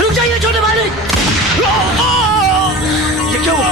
रुक जाइए छोटे मालिक। ये क्या हुआ?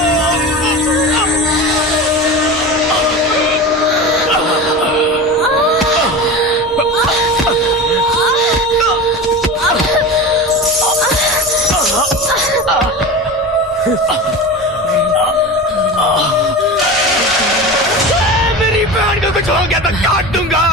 मेरी बहन को कुछ हो गया तो काट दूंगा,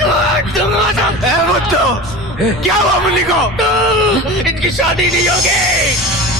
काट दूंगा। तो क्या हुआ मुन्नी को? इनकी शादी नहीं होगी।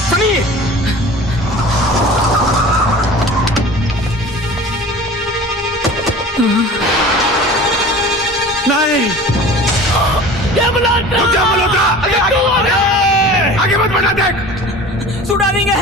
समीर, नहीं, क्या बुलाता? आगे मत बढ़ा, देख सुड़ा देंगे,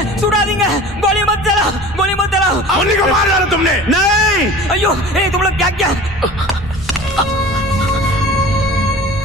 गोली मत चलाओ। मुन्नी को मार डाला तुमने। नहीं, अयो, तुम लोग क्या क्या?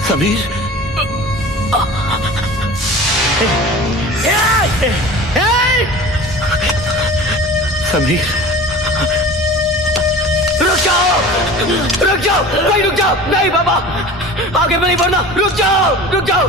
समीर, समीर, रुक जाओ, भाई रुक जाओ। नहीं बाबा, आगे नहीं बढ़ना। रुक जाओ।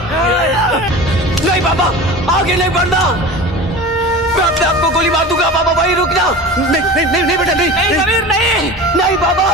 नहीं बाबा, आगे नहीं बढ़ना। मैं अपने आप को गोली मार दूंगा। बाबा भाई रुक जाओ। नहीं बेटा, नहीं समीर, नहीं बाबा,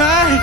नहीं।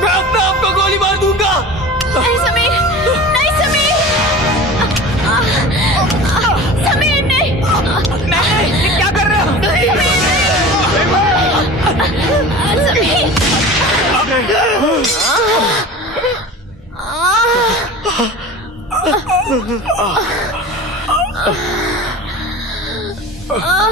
मैं अपने आप को गोली मार दूंगा। नहीं समीर, समीर नहीं। क्या कर रहे हो?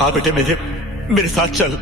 आ बेटे, मेरे साथ चल।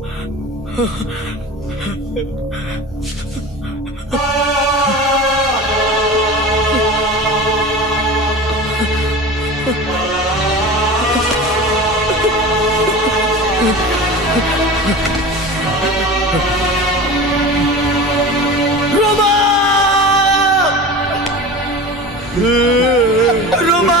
रोमा,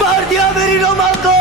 मार दिया मेरी रोमा को।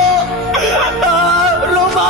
रोमा,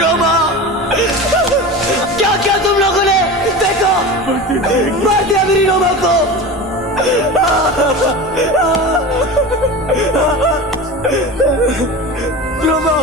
रोमा, क्या क्या तुम लोगों ने? देखो, मार दिया मेरी रोमा को। रोमा,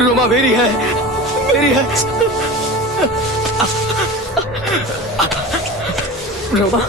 रोमा मेरी है। रोमा,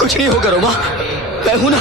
कुछ नहीं होगा रोमा, मैं हूं ना,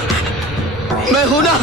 मैं हूं ना।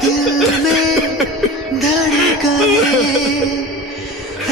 दिल में धड़कने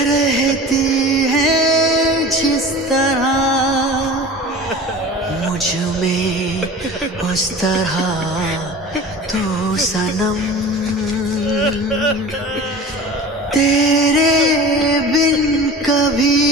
रहती है जिस तरह, मुझ में उस तरह तू सनम, तेरे बिन कभी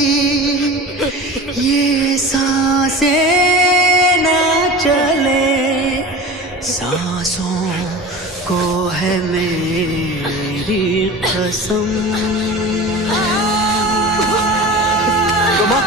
ये सांसें ना चले, सांसों को है मेरी कसम। रोमा,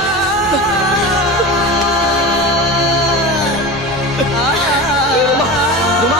रोमा,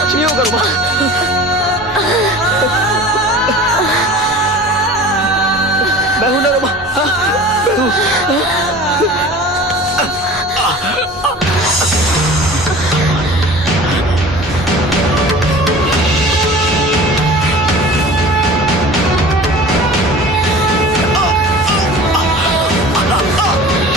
कुछ नहीं होगा रोमा। मैं हूं ना रोमा, मैं हूं।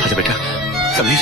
आजा बेटा, समीर।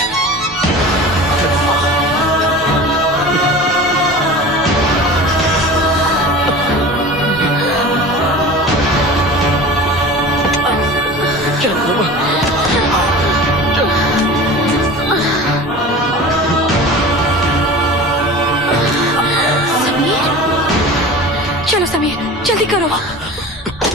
चलो समीर, जल्दी करो।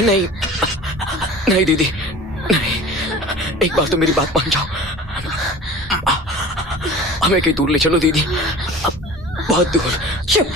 नहीं नहीं दीदी, नहीं, एक बार तो मेरी बात मान जाओ। हमें कहीं दूर ले चलो दीदी, बहुत दूर। चुप,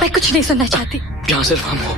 मैं कुछ नहीं सुनना चाहती। जहां सिर्फ हम हो।